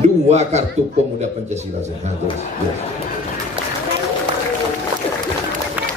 2 kartu pemuda Pancasila saya. Ya.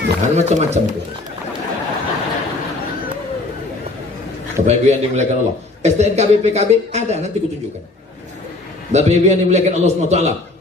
Jangan macam-macam tuh. Bapak Ibu yang dimuliakan Allah, STNK BPKB ada, nanti kutunjukkan. Bapak Ibu yang dimuliakan Allah SWT,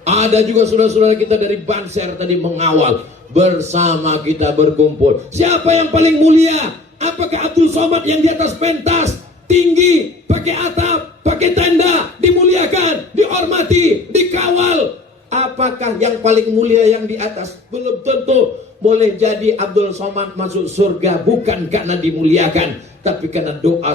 ada juga saudara-saudara kita dari Banser tadi mengawal. Bersama kita berkumpul. Siapa yang paling mulia? Apakah Abdul Somad yang di atas pentas tinggi, pakai atap, pakai tenda, dimuliakan, dihormati, dikawal? Apakah yang paling mulia yang di atas? Belum tentu. Boleh jadi Abdul Somad masuk surga bukan karena dimuliakan, tapi karena doa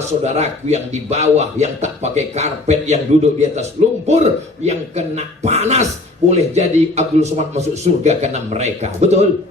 saudaraku yang di bawah, yang tak pakai karpet, yang duduk di atas lumpur, yang kena panas. Boleh jadi Abdul Somad masuk surga karena mereka. Betul?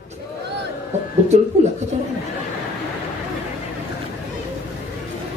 Oh, betul pula kata orang.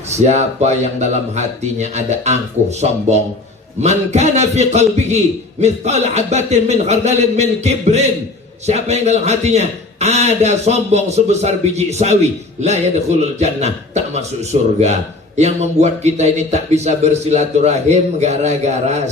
Siapa yang dalam hatinya ada angkuh sombong, man kana fi qalbihi mithqala habatin min khardalin min kibrin, siapa yang dalam hatinya ada sombong sebesar biji sawi, la yadkhulul jannah, tak masuk surga. Yang membuat kita ini tak bisa bersilaturahim gara-gara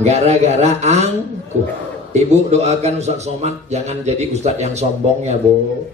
gara-gara angkuh. Ibu doakan Ustaz Somad jangan jadi ustaz yang sombong ya Bu.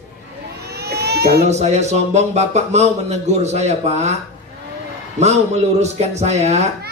Kalau saya sombong, Bapak mau menegur saya Pak? Mau meluruskan saya?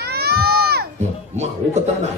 Mau kata anak.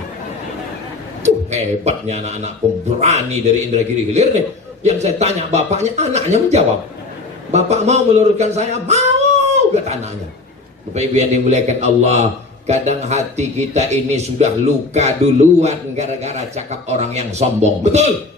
Tuh hebatnya anak-anak pemberani dari Indragiri Hilir nih. Yang saya tanya bapaknya, anaknya menjawab. Bapak mau meluruskan saya? Mau kata anaknya. Bapak Ibu yang dimuliakan Allah, kadang hati kita ini sudah luka duluan gara-gara cakap orang yang sombong. Betul?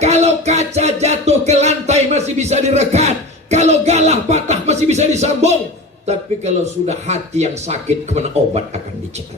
Kalau kaca jatuh ke lantai masih bisa direkat, kalau galah patah masih bisa disambung. Tapi kalau sudah hati yang sakit, kemana obat akan dicekal?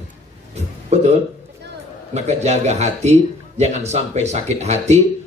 Betul? Maka jaga hati, jangan sampai sakit hati.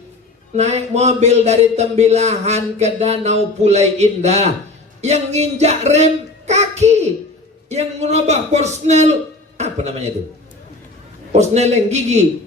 Naik mobil dari Tembilahan ke Danau Pulai Indah, yang nginjak rem kaki, yang merubah porsnel, apa namanya itu? Porsnel yang gigi,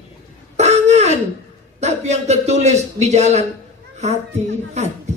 tangan. Tapi yang tertulis di jalan, hati-hati.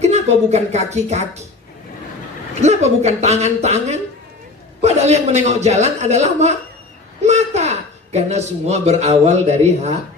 Kenapa bukan kaki-kaki? Kenapa bukan tangan-tangan? Padahal yang menengok jalan adalah mata. Karena semua berawal dari hati.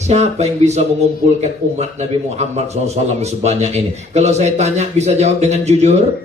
Siapa yang bisa mengumpulkan umat Nabi Muhammad SAW sebanyak ini? Kalau saya tanya, bisa jawab dengan jujur?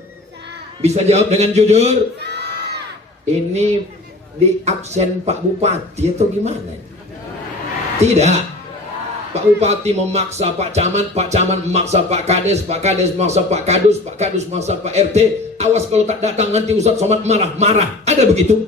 Bisa jawab dengan jujur? Ini di absen Pak Bupati atau gimana? Tidak. Pak Bupati memaksa Pak Camat memaksa Pak Kades memaksa Pak Kadus memaksa Pak RT. Awas kalau tak datang nanti Ustaz Somad marah-marah. Ada begitu?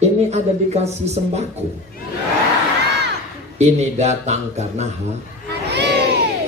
Ini ada dikasih sembako. Ini datang karena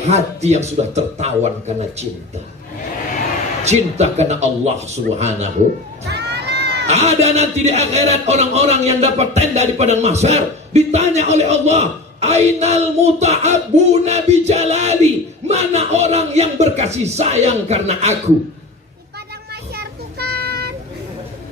hati yang sudah tertawan karena cinta. Cinta karena Allah Subhanahu. Ada nanti di akhirat orang-orang yang dapat tenda di padang mahsyar, ditanya oleh Allah, ainal muta'abbuna bi jalali, mana orang yang berkasih sayang karena aku? Di padang mahsyar bukan.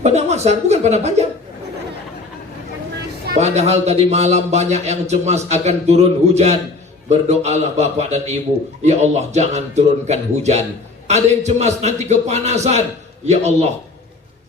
Padang mahsyar bukan padang panjang. Padang mahsyar. Padahal tadi malam banyak yang cemas akan turun hujan. Berdoalah bapak dan ibu, ya Allah jangan turunkan hujan. Ada yang cemas nanti kepanasan, ya Allah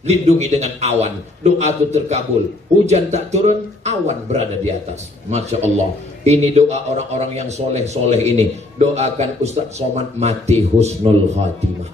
lindungi dengan awan. Doa itu terkabul. Hujan tak turun, awan berada di atas. Masya Allah. Ini doa orang-orang yang soleh-soleh ini. Doakan Ustadz Somad mati husnul khatimah.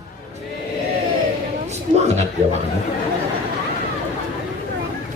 Semangat ya Pak.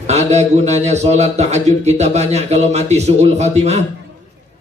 Ada gunanya sholat tahajud kita banyak kalau mati su'ul khatimah?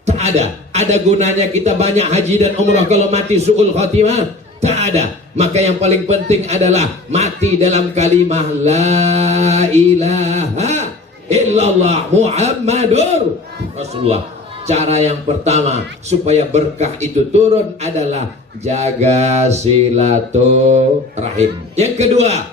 Tak ada. Ada gunanya kita banyak haji dan umrah kalau mati su'ul khatimah? Tak ada. Maka yang paling penting adalah mati dalam kalimah la ilaha illallah Muhammadur Rasulullah. Cara yang pertama supaya berkah itu turun adalah jaga silaturahim. Yang kedua,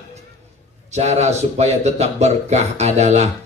cara supaya tetap berkah adalah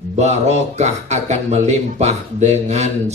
barokah akan melimpah dengan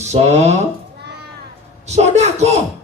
sodakoh.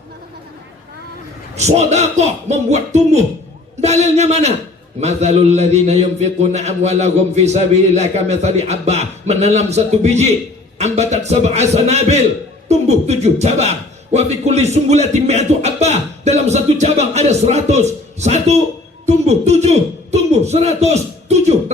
Sodakoh membuat tumbuh. Dalilnya mana? Mathalul ladzina yunfiquna amwalahum fi sabilillah kamitsali habba, menanam satu biji, ambatat sab'a sanabil, tumbuh 7 cabang. Wa fi kulli sumbulatin mi'atu habba, dalam satu cabang ada 100. Satu tumbuh 7, tumbuh 100, 700.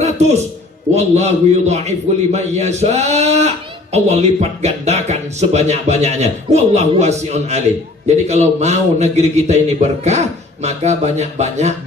Wallahu yudha'ifu liman yasha'. Allah lipat gandakan sebanyak-banyaknya. Wallahu wasi'un alim. Jadi kalau mau negeri kita ini berkah, maka banyak-banyak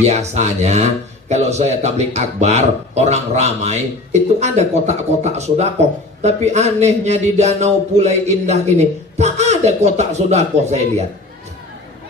biasanya kalau saya tabligh akbar, orang ramai, itu ada kotak-kotak sedekah. Tapi anehnya di Danau Pulai Indah ini tak ada kotak sedekah saya lihat.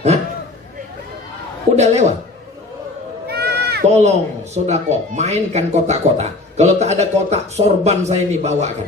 Hah? Udah lewat. Tolong sedekah, mainkan kotak-kotak. Kalau tak ada kotak, sorban saya ini bawakan.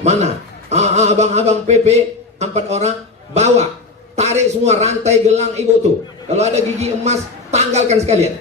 Mana? Abang-abang PP 4 orang bawa. Tarik semua rantai gelang ibu tuh. Kalau ada gigi emas, tanggalkan sekalian.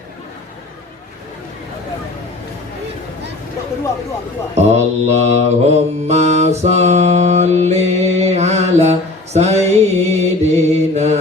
Allahumma salli ala Sayyidina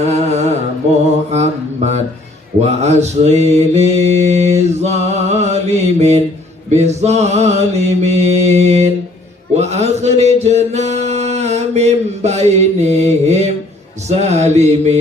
Muhammad wa asghili zalimin bizalimin wa akhrijna min bainihim salimin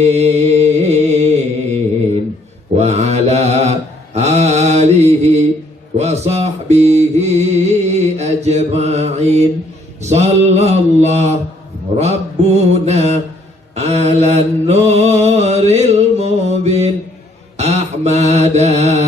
wa ala alihi wa sahbihi ajma'in. Sallallahu rabbuna ala nuril mubin Ahmad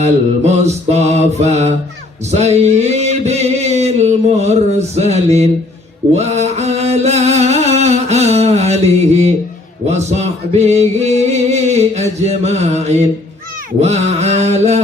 al-Mustafa Sayyidil mursalin wa ala alihi wa sahbihi ajma'in wa ala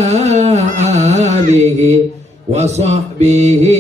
alihi wa sahbihi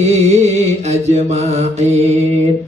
ajma'in.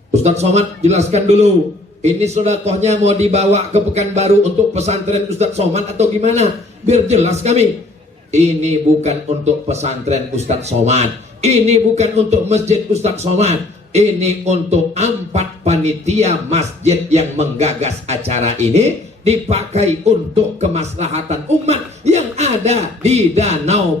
Ustadz Somad jelaskan dulu, ini sedekahnya mau dibawa ke Pekanbaru untuk pesantren Ustadz Somad atau gimana? Biar jelas kami. Ini bukan untuk pesantren Ustadz Somad, ini bukan untuk masjid Ustadz Somad, ini untuk 4 panitia masjid yang menggagas acara ini, dipakai untuk kemaslahatan umat yang ada di Danau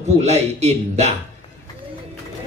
Pulai Indah.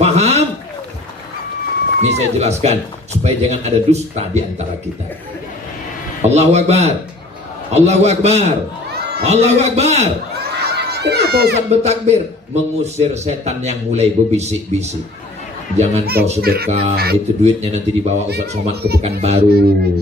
Paham? Ini saya jelaskan supaya jangan ada dusta di antara kita. Allahu Akbar, Allahu Akbar, Allahu Akbar. Kenapa Ustaz bertakbir? Mengusir setan yang mulai berbisik-bisik. Jangan kau sedekah, itu duitnya nanti dibawa Ustaz Somad ke Pekanbaru.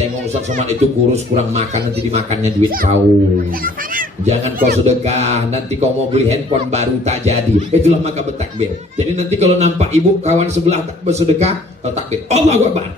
Tengok Ustaz Somad itu kurus, kurang makan, nanti dimakannya duit kau. Jangan kau sedekah, nanti kau mau beli handphone baru tak jadi. Itulah maka bertakbir. Jadi nanti kalau nampak ibu kawan sebelah tak bersedekah, bertakbir. Allahu Akbar.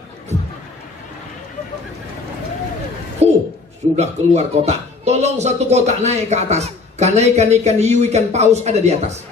Sudah keluar kotak. Tolong satu kotak naik ke atas. Karena ikan-ikan hiu, ikan paus ada di atas.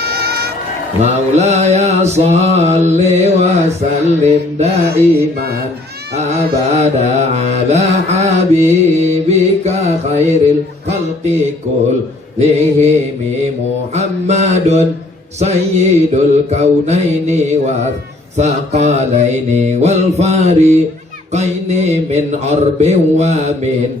Maulaya salli wa sallim daiman abada ala habibika khairil khalqi kullihim Muhammadun sayyidul kaunaini wa thaqalaini wal fariqaini min arbin wa min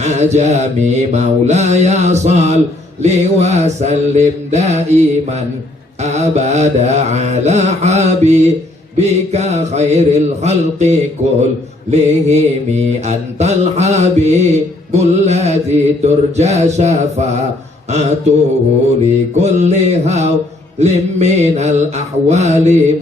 ajami. Maulaya salli li wa sallim daiman abada ala habibika khairil khalqi kullihim antal habibul ladzi turja syafa'atuhu li kulli hawlim minal ahwali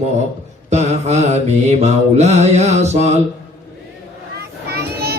muqtahami maulaya sal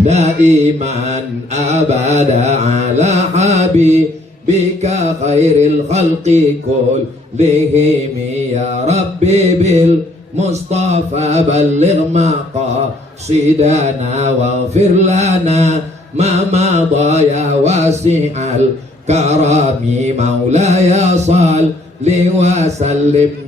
daiman abada ala habibika khairil khalqi kullihim ya rabbi bil mustafa balligh maqasidana waghfir lana ma madha ya wasi'al karami maulaya salli wa sallim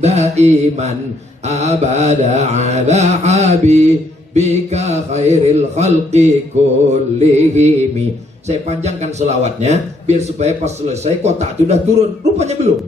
daiman abada ala habibika khairil khalqi kullihim. Saya panjangkan selawatnya biar supaya pas selesai kotak itu udah turun. Rupanya belum.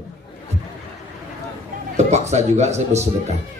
Terpaksa juga saya bersedekah.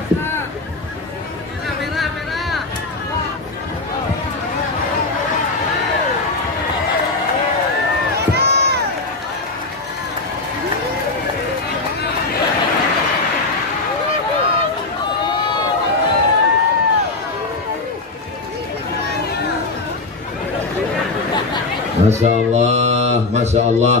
Masya Allah, Masya Allah.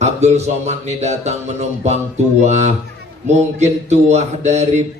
Abdul Somad nih datang menumpang tuah. Mungkin tuah dari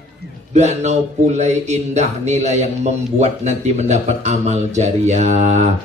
Danau Pulai Indah nilai yang membuat nanti mendapat amal jariah.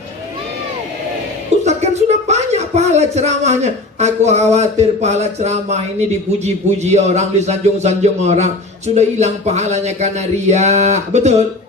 Ustaz kan sudah banyak pahala ceramahnya. Aku khawatir pahala ceramah ini dipuji-puji orang, disanjung-sanjung orang, sudah hilang pahalanya karena riya. Betul?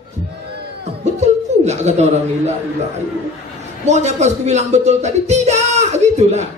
Betul pula kata orang ilah. Maunya pas aku bilang betul tadi, tidak, gitulah.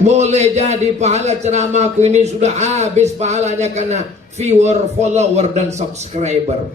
Boleh jadi pahala ceramahku ini sudah habis pahalanya karena viewer, follower, dan subscriber.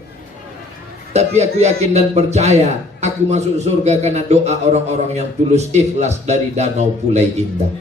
Tapi aku yakin dan percaya aku masuk surga karena doa orang-orang yang tulus ikhlas dari Danau Pulai Indah.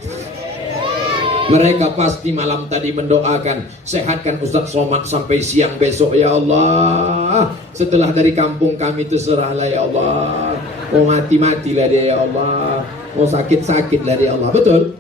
Mereka pasti malam tadi mendoakan, sehatkan Ustaz Somad sampai siang besok ya Allah. Setelah dari kampung kami terserahlah ya Allah. Mau mati-matilah dia ya Allah. Mau sakit-sakitlah dia ya Allah. Betul?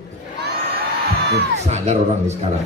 Sadar orang ini sekarang.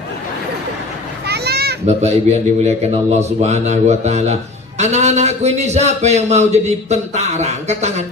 Bapak Ibu yang dimuliakan Allah Subhanahu wa taala. Anak-anakku ini siapa yang mau jadi tentara? Angkat tangan.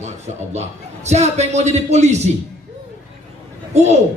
Masya Allah. Siapa yang mau jadi polisi?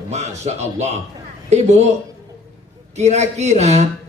Masya Allah. Ibu, kira-kira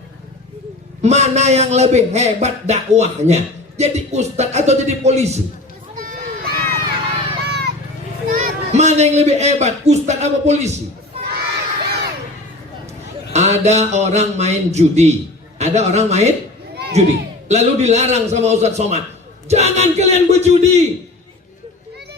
mana yang lebih hebat dakwahnya? Jadi ustadz atau jadi polisi? Mana yang lebih hebat, ustadz apa polisi? Ada orang main judi. Lalu dilarang sama Ustaz Somad, jangan kalian berjudi.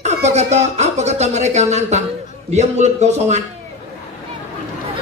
Apa kata mereka nantang? Dia mulut kau Somad.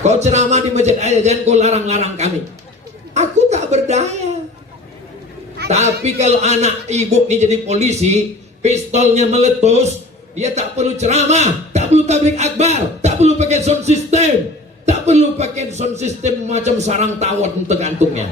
Kau ceramah di masjid aja, jangan kau larang-larang kami. Aku tak berdaya. Tapi kalau anak ibu ini jadi polisi, pistolnya meletus, dia tak perlu ceramah, tak perlu tablik akbar, tak perlu pakai sound system, tak perlu pakai sound system macam sarang tawon untuk gantungnya.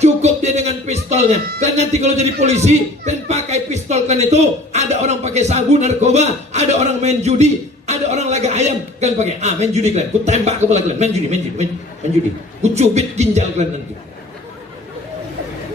Cukup dia dengan pistolnya. Dan nanti kalau jadi polisi dan pakai pistol kan itu, ada orang pakai sabu narkoba, ada orang main judi, ada orang laga ayam, kan pakai main judi kalian, ku tembak kepala kalian, main judi, ku cubit ginjal kalian nanti.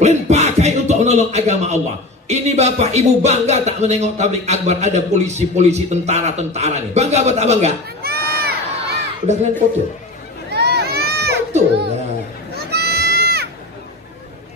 Kalian pakai untuk menolong agama Allah. Ini bapak ibu bangga tak menengok tablik akbar ada polisi-polisi, tentara-tentara nih. Bangga apa tak bangga? Udah kalian foto? Foto ya.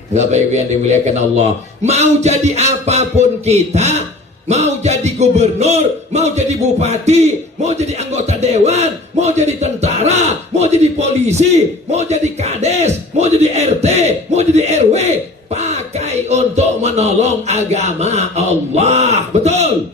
Bapak Ibu yang dimuliakan Allah, mau jadi apapun kita, mau jadi gubernur, mau jadi bupati, mau jadi anggota dewan, mau jadi tentara, mau jadi polisi, mau jadi kades, mau jadi RT, mau jadi RW, pakai untuk menolong agama Allah. Betul?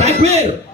Takbir.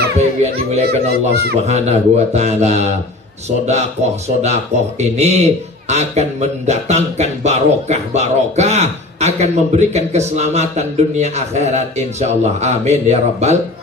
Bapak Ibu yang dimuliakan Allah Subhanahu wa taala, sedekah ini akan mendatangkan barokah, akan memberikan keselamatan dunia akhirat insyaallah. Amin ya rabbal.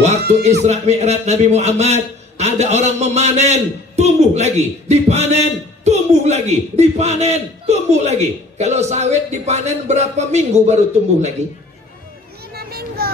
Waktu Isra Mi'raj Nabi Muhammad, ada orang memanen, tumbuh lagi, dipanen, tumbuh tumbuh lagi, dipanen, tumbuh lagi. Kalau sawit dipanen berapa minggu baru tumbuh lagi? 5 minggu.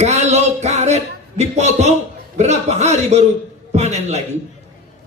Kalau karet dipotong berapa hari baru panen lagi?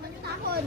1 tahun.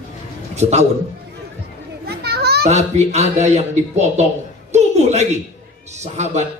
Setahun. 2 tahun. Tapi ada yang dipotong tumbuh lagi. Sahabat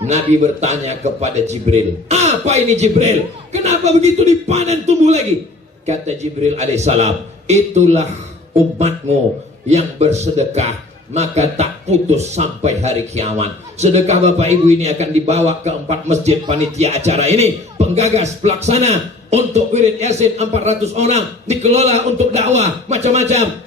Nabi bertanya kepada Jibril, apa ini Jibril? Kenapa begitu dipanen tumbuh lagi? Kata Jibril alaihissalam, itulah umatmu yang bersedekah, maka tak putus sampai hari kiamat. Sedekah Bapak Ibu ini akan dibawa ke 4 masjid panitia acara ini, penggagas, pelaksana, untuk wirid yasin 400 orang, dikelola untuk dakwah macam-macam,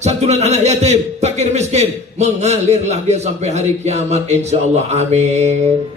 santunan anak yatim, fakir miskin, mengalirlah dia sampai hari kiamat insyaallah. Amin.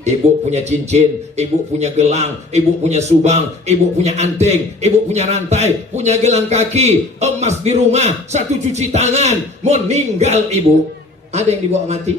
Ibu punya cincin, ibu punya gelang, ibu punya subang, ibu punya anting, ibu punya rantai, punya gelang kaki, emas di rumah, 1 cuci tangan, mau meninggal ibu. Ada yang dibawa mati?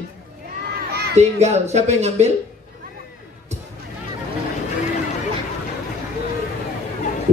Tinggal, siapa yang ngambil?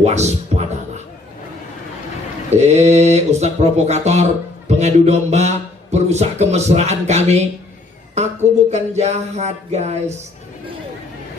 Waspadalah. Ustadz provokator, pengadu domba, perusak kemesraan kami. Aku bukan jahat guys.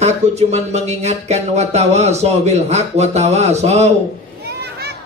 Aku cuman mengingatkan watawasaw bil haq watawasaw.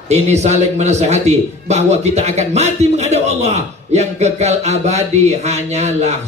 Ini saling menasehati bahwa kita akan mati menghadap Allah. Yang kekal abadi hanyalah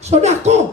sodako.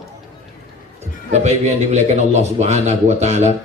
Bapak Ibu yang dimuliakan Allah Subhanahu wa taala,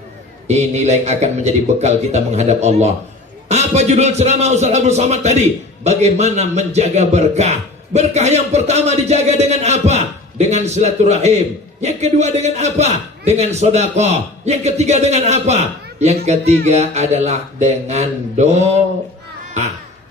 inilah yang akan menjadi bekal kita menghadap Allah. Apa judul ceramah Ustaz Abdul Somad tadi? Bagaimana menjaga berkah. Berkah yang pertama dijaga dengan apa? Dengan silaturahim. Yang kedua dengan apa? Dengan sedekah. Yang ketiga dengan apa? Yang ketiga adalah dengan doa.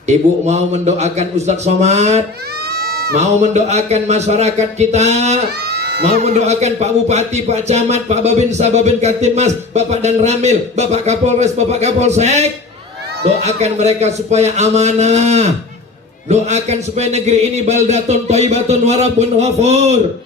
Ibu mau mendoakan Ustaz Somad? Mau mendoakan masyarakat kita? Mau mendoakan Pak Bupati, Pak Camat, Pak Babinsa, Babin Kaptimas, Bapak Dan Ramil, Bapak Kapolres, Bapak Kapolsek? Doakan mereka supaya amanah. Doakan supaya negeri ini baldatun thayyibatun warabun ghafur.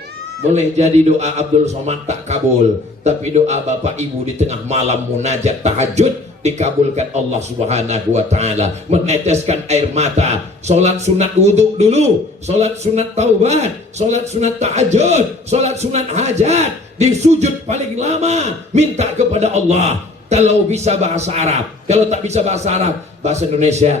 Boleh jadi doa Abdul Somad tak kabul, tapi doa Bapak Ibu di tengah malam munajat tahajud dikabulkan Allah Subhanahu wa taala. Meneteskan air mata, salat sunat wudhu dulu, salat sunat taubat, salat sunat tahajud, salat sunat hajat, di sujud paling lama minta kepada Allah. Kalau bisa bahasa Arab, kalau tak bisa bahasa Arab, bahasa Indonesia,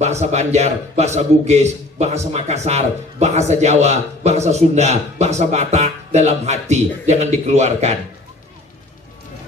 bahasa Banjar, bahasa Bugis, bahasa Makassar, bahasa Jawa, bahasa Sunda, bahasa Batak dalam hati, jangan dikeluarkan.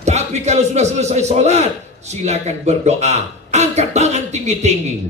Tapi kalau sudah selesai sholat, silakan berdoa, angkat tangan tinggi-tinggi.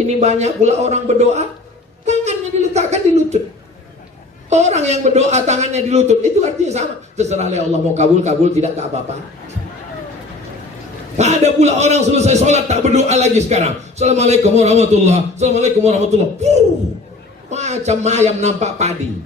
Ini banyak pula orang berdoa, tangannya diletakkan di lutut. Orang yang berdoa tangannya di lutut, itu artinya sama. Terserah Allah mau kabul, tidak apa-apa. Ada pula orang selesai sholat tak berdoa lagi sekarang. Assalamualaikum warahmatullah. Assalamualaikum warahmatullah. Macam ayam nampak padi.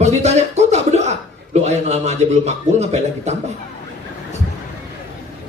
Pas ditanya, kok tak berdoa? Doa yang lama aja belum makbul, ngapain lagi tambah?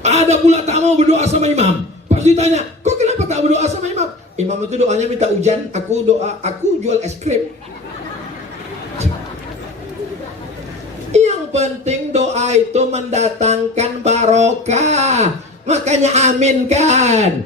Ada pula tak mau berdoa sama imam. Pas ditanya, kok kenapa tak berdoa sama imam? Imam itu doanya minta hujan, aku jual es krim. Yang penting doa itu mendatangkan barokah. Makanya aminkan.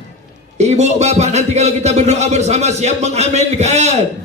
Ibu bapak nanti kalau kita berdoa bersama siap mengaminkan.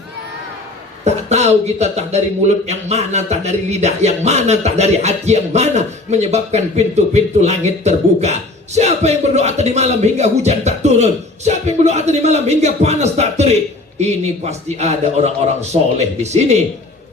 Tak tahu kita tak dari mulut yang mana, tak dari lidah yang mana, tak dari hati yang mana, menyebabkan pintu-pintu langit terbuka. Siapa yang berdoa tadi malam hingga hujan tak turun? Siapa yang berdoa tadi malam hingga panas tak terik? Ini pasti ada orang-orang soleh di sini.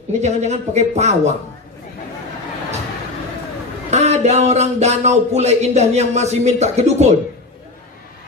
Ini jangan-jangan pakai pawang. Ada orang Danau Pulai Indah yang masih minta ke dukun.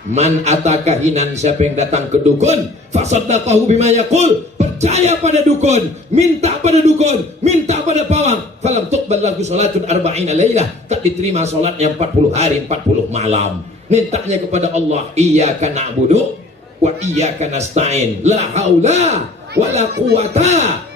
Man atakahinan, siapa yang datang ke dukun, fasaddaqahu bima yaqul, percaya pada dukun, minta pada dukun, minta pada pawang, falam tuqbal lahu salatun arba'ina lailah, tak diterima salatnya 40 hari 40 malam. Mintanya kepada Allah, iyyaka na'budu wa iyyaka nasta'in, la haula wala quwata.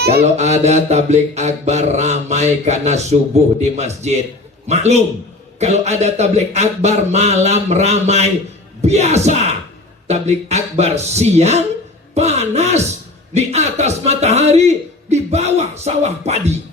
Kalau ada tabligh akbar ramai karena subuh di masjid, maklum. Kalau ada tabligh akbar malam ramai biasa. Tabligh akbar siang panas di atas matahari di bawah sawah padi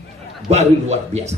baru luar biasa.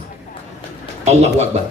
Allahu Akbar.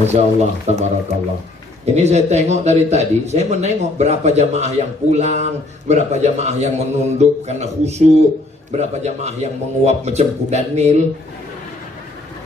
Masya Allah, tabarakallah. Ini saya tengok dari tadi, saya menengok berapa jamaah yang pulang, berapa jamaah yang menunduk karena khusyuk, berapa jamaah yang menguap macam kuda Nil.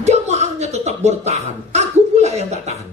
Jamaahnya tetap bertahan, aku pula yang tak tahan.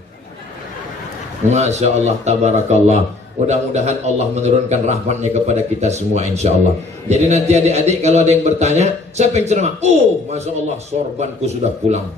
Masya Allah, tabarakallah. Mudah-mudahan Allah menurunkan rahmatnya kepada kita semua, insya Allah. Jadi nanti adik-adik kalau ada yang bertanya, siapa yang ceramah? Oh, Masya Allah, sorbanku sudah pulang.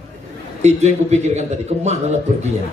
Itu yang kupikirkan tadi, kemana lah perginya?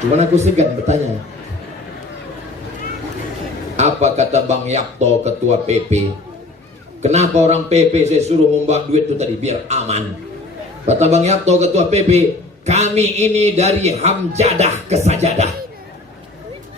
Cuman aku segan bertanya. Apa kata Bang Yakto, ketua PP? Kenapa orang PP saya suruh membawa duit itu tadi? Biar aman. Kata Bang Yakto, ketua PP, kami ini dari hamjadah ke sajadah.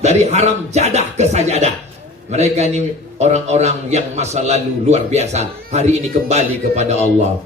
Dari haram jadah ke sajadah. Mereka ini orang-orang yang masa lalu luar biasa, hari ini kembali kepada Allah.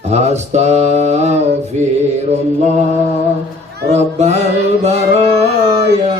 Astaghfirullah Rabbal baraya,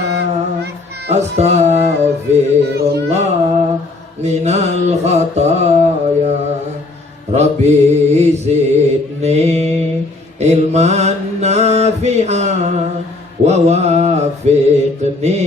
astaghfirullah minal khataya, Rabbi zidni ilman nafi'an wa wafiqni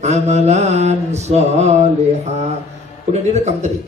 amalan salihah. Udah direkam tadi?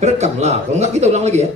Rekam lah, kalau enggak kita ulang lagi ya.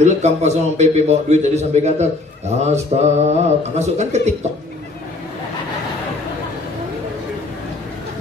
Direkam pas orang PP bawa duit tadi sampai kata astaga, masukkan ke TikTok.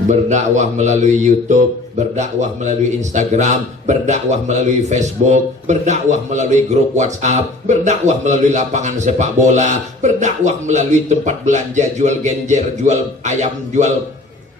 Berdakwah melalui YouTube, berdakwah melalui Instagram, berdakwah melalui Facebook, berdakwah melalui grup WhatsApp, berdakwah melalui lapangan sepak bola, berdakwah melalui tempat belanja, jual genjer, jual ayam, jual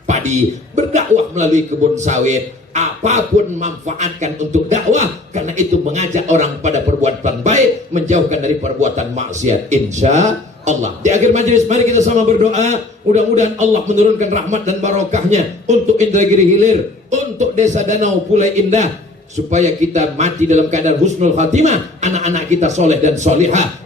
padi, berdakwah melalui kebun sawit. Apapun manfaatkan untuk dakwah, karena itu mengajak orang pada perbuatan baik, menjauhkan dari perbuatan maksiat, insya Allah. Di akhir majelis mari kita sama berdoa, mudah-mudahan Allah menurunkan rahmat dan barokahnya untuk Indragiri Hilir, untuk desa Danau Pulai Indah, supaya kita mati dalam keadaan husnul khatimah, anak-anak kita soleh dan solihah,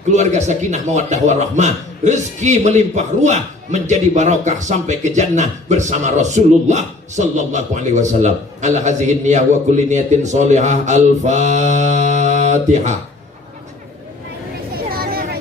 keluarga sakinah mawaddah warahmah, rezeki melimpah ruah, menjadi barokah sampai ke jannah bersama Rasulullah sallallahu alaihi wasallam. Ala hazihin niyah wa kulli niyatin solihah. Al-Fatihah.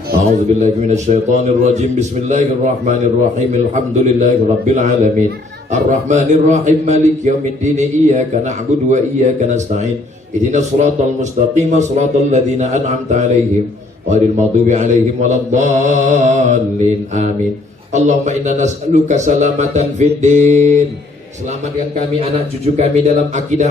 A'udzu billahi minasyaitonir rajim. Bismillahirrahmanirrahim. Alhamdulillahi rabbil alamin. Ar-Rahmanir Rahim, Maliki yaumiddin. Iyyaka na'budu wa iyyaka nasta'in. Ihdinas shiratal mustaqim, shiratal ladzina an'amta 'alaihim ghairil maghdubi 'alaihim waladdallin. Amin. Allahumma inna nas'aluka salamatan fid din. Selamatkan kami, anak cucu kami dalam akidah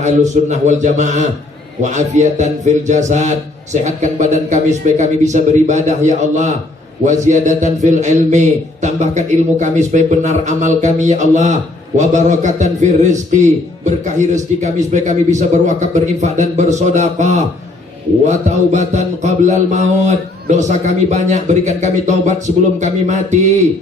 Ahlussunnah wal Jamaah. Wa afiatan fil jasad. Sehatkan badan kami supaya kami bisa beribadah ya Allah. Wa ziyadatan fil ilmi. Tambahkan ilmu kami supaya benar amal kami ya Allah. Wa barakatan fil rizqi. Berkahi rezeki kami supaya kami bisa berwakaf, berinfak dan bersedekah. Wa taubatan qablal maut. Dosa kami banyak, berikan kami taubat sebelum kami mati.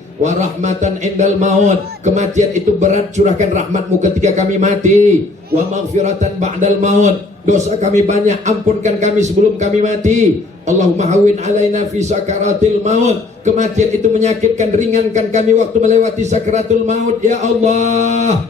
Wa rahmatan indal maut. Kematian itu berat, curahkan rahmatmu ketika kami mati. Wa maghfiratan ba'dal maut. Dosa kami banyak, ampunkan kami sebelum kami mati. Allahumma hawwin alaina fi sakaratil maut. Kematian itu menyakitkan, ringankan kami waktu melewati sakaratul maut ya Allah.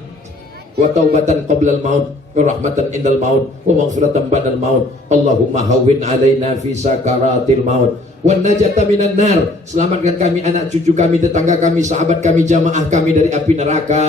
Wa taubatan qablal maut, rahmatan indal maut, wa maghfiratan ba'dal maut. Allahumma hawwin alaina fi sakaratil maut wan najata minan nar. Selamatkan kami, anak cucu kami, tetangga kami, sahabat kami, jamaah kami dari api neraka.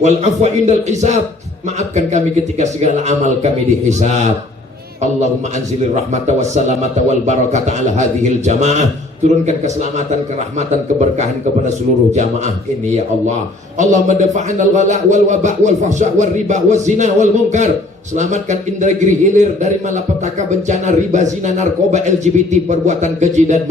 Wal afwa indal hisab. Maafkan kami ketika segala amal kami dihisab. Allahumma anzilir rahmata wassalamata wal barakata ala hadhil jamaah. Turunkan keselamatan, kerahmatan, keberkahan kepada seluruh jamaah ini ya Allah. Allahumma dafa'anal ghala wal waba wal fahsya wal riba wal zina wal munkar. Selamatkan Indragiri Hilir dari malapetaka, bencana, riba, zina, narkoba, LGBT, perbuatan keji dan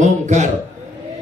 munkar.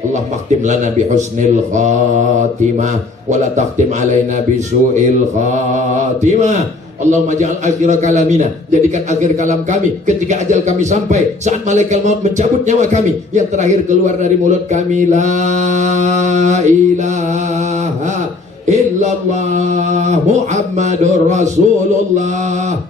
Allah makhtim lana bi husnil khatimah wa la takhtim alaina bi su'il khatimah. Allahumma ja'al akhir kalamina, jadikan akhir kalam kami ketika ajal kami sampai, saat malaikat maut mencabut nyawa kami, yang terakhir keluar dari mulut kami la ilaha illallah Muhammadur Rasulullah.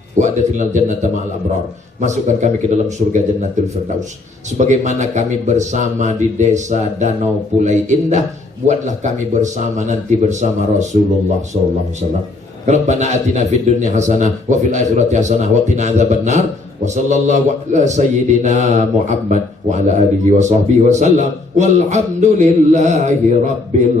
Wa adkhilnal jannata ma'al abrar. Masukkan kami ke dalam surga Jannatul Firdaus. Sebagaimana kami bersama di desa Danau Pulai Indah, buatlah kami bersama nanti bersama Rasulullah sallallahu alaihi wasallam. Rabbana atina fid dunya hasanah wa fil akhirati hasanah wa qina adzabannar. wa sallallahu ala sayyidina Muhammad wa ala alihi wa sahbihi wasallam walhamdulillahi rabbil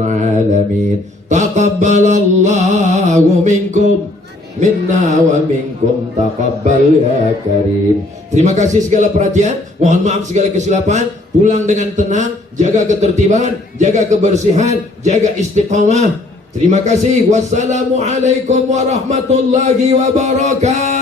alamin. Taqabbalallahu minkum minna wa minkum taqabbal ya karim. Terima kasih segala perhatian, mohon maaf segala kesilapan. Pulang dengan tenang, jaga ketertiban, jaga kebersihan, jaga istiqamah. Terima kasih. Wassalamualaikum warahmatullahi wabarakatuh.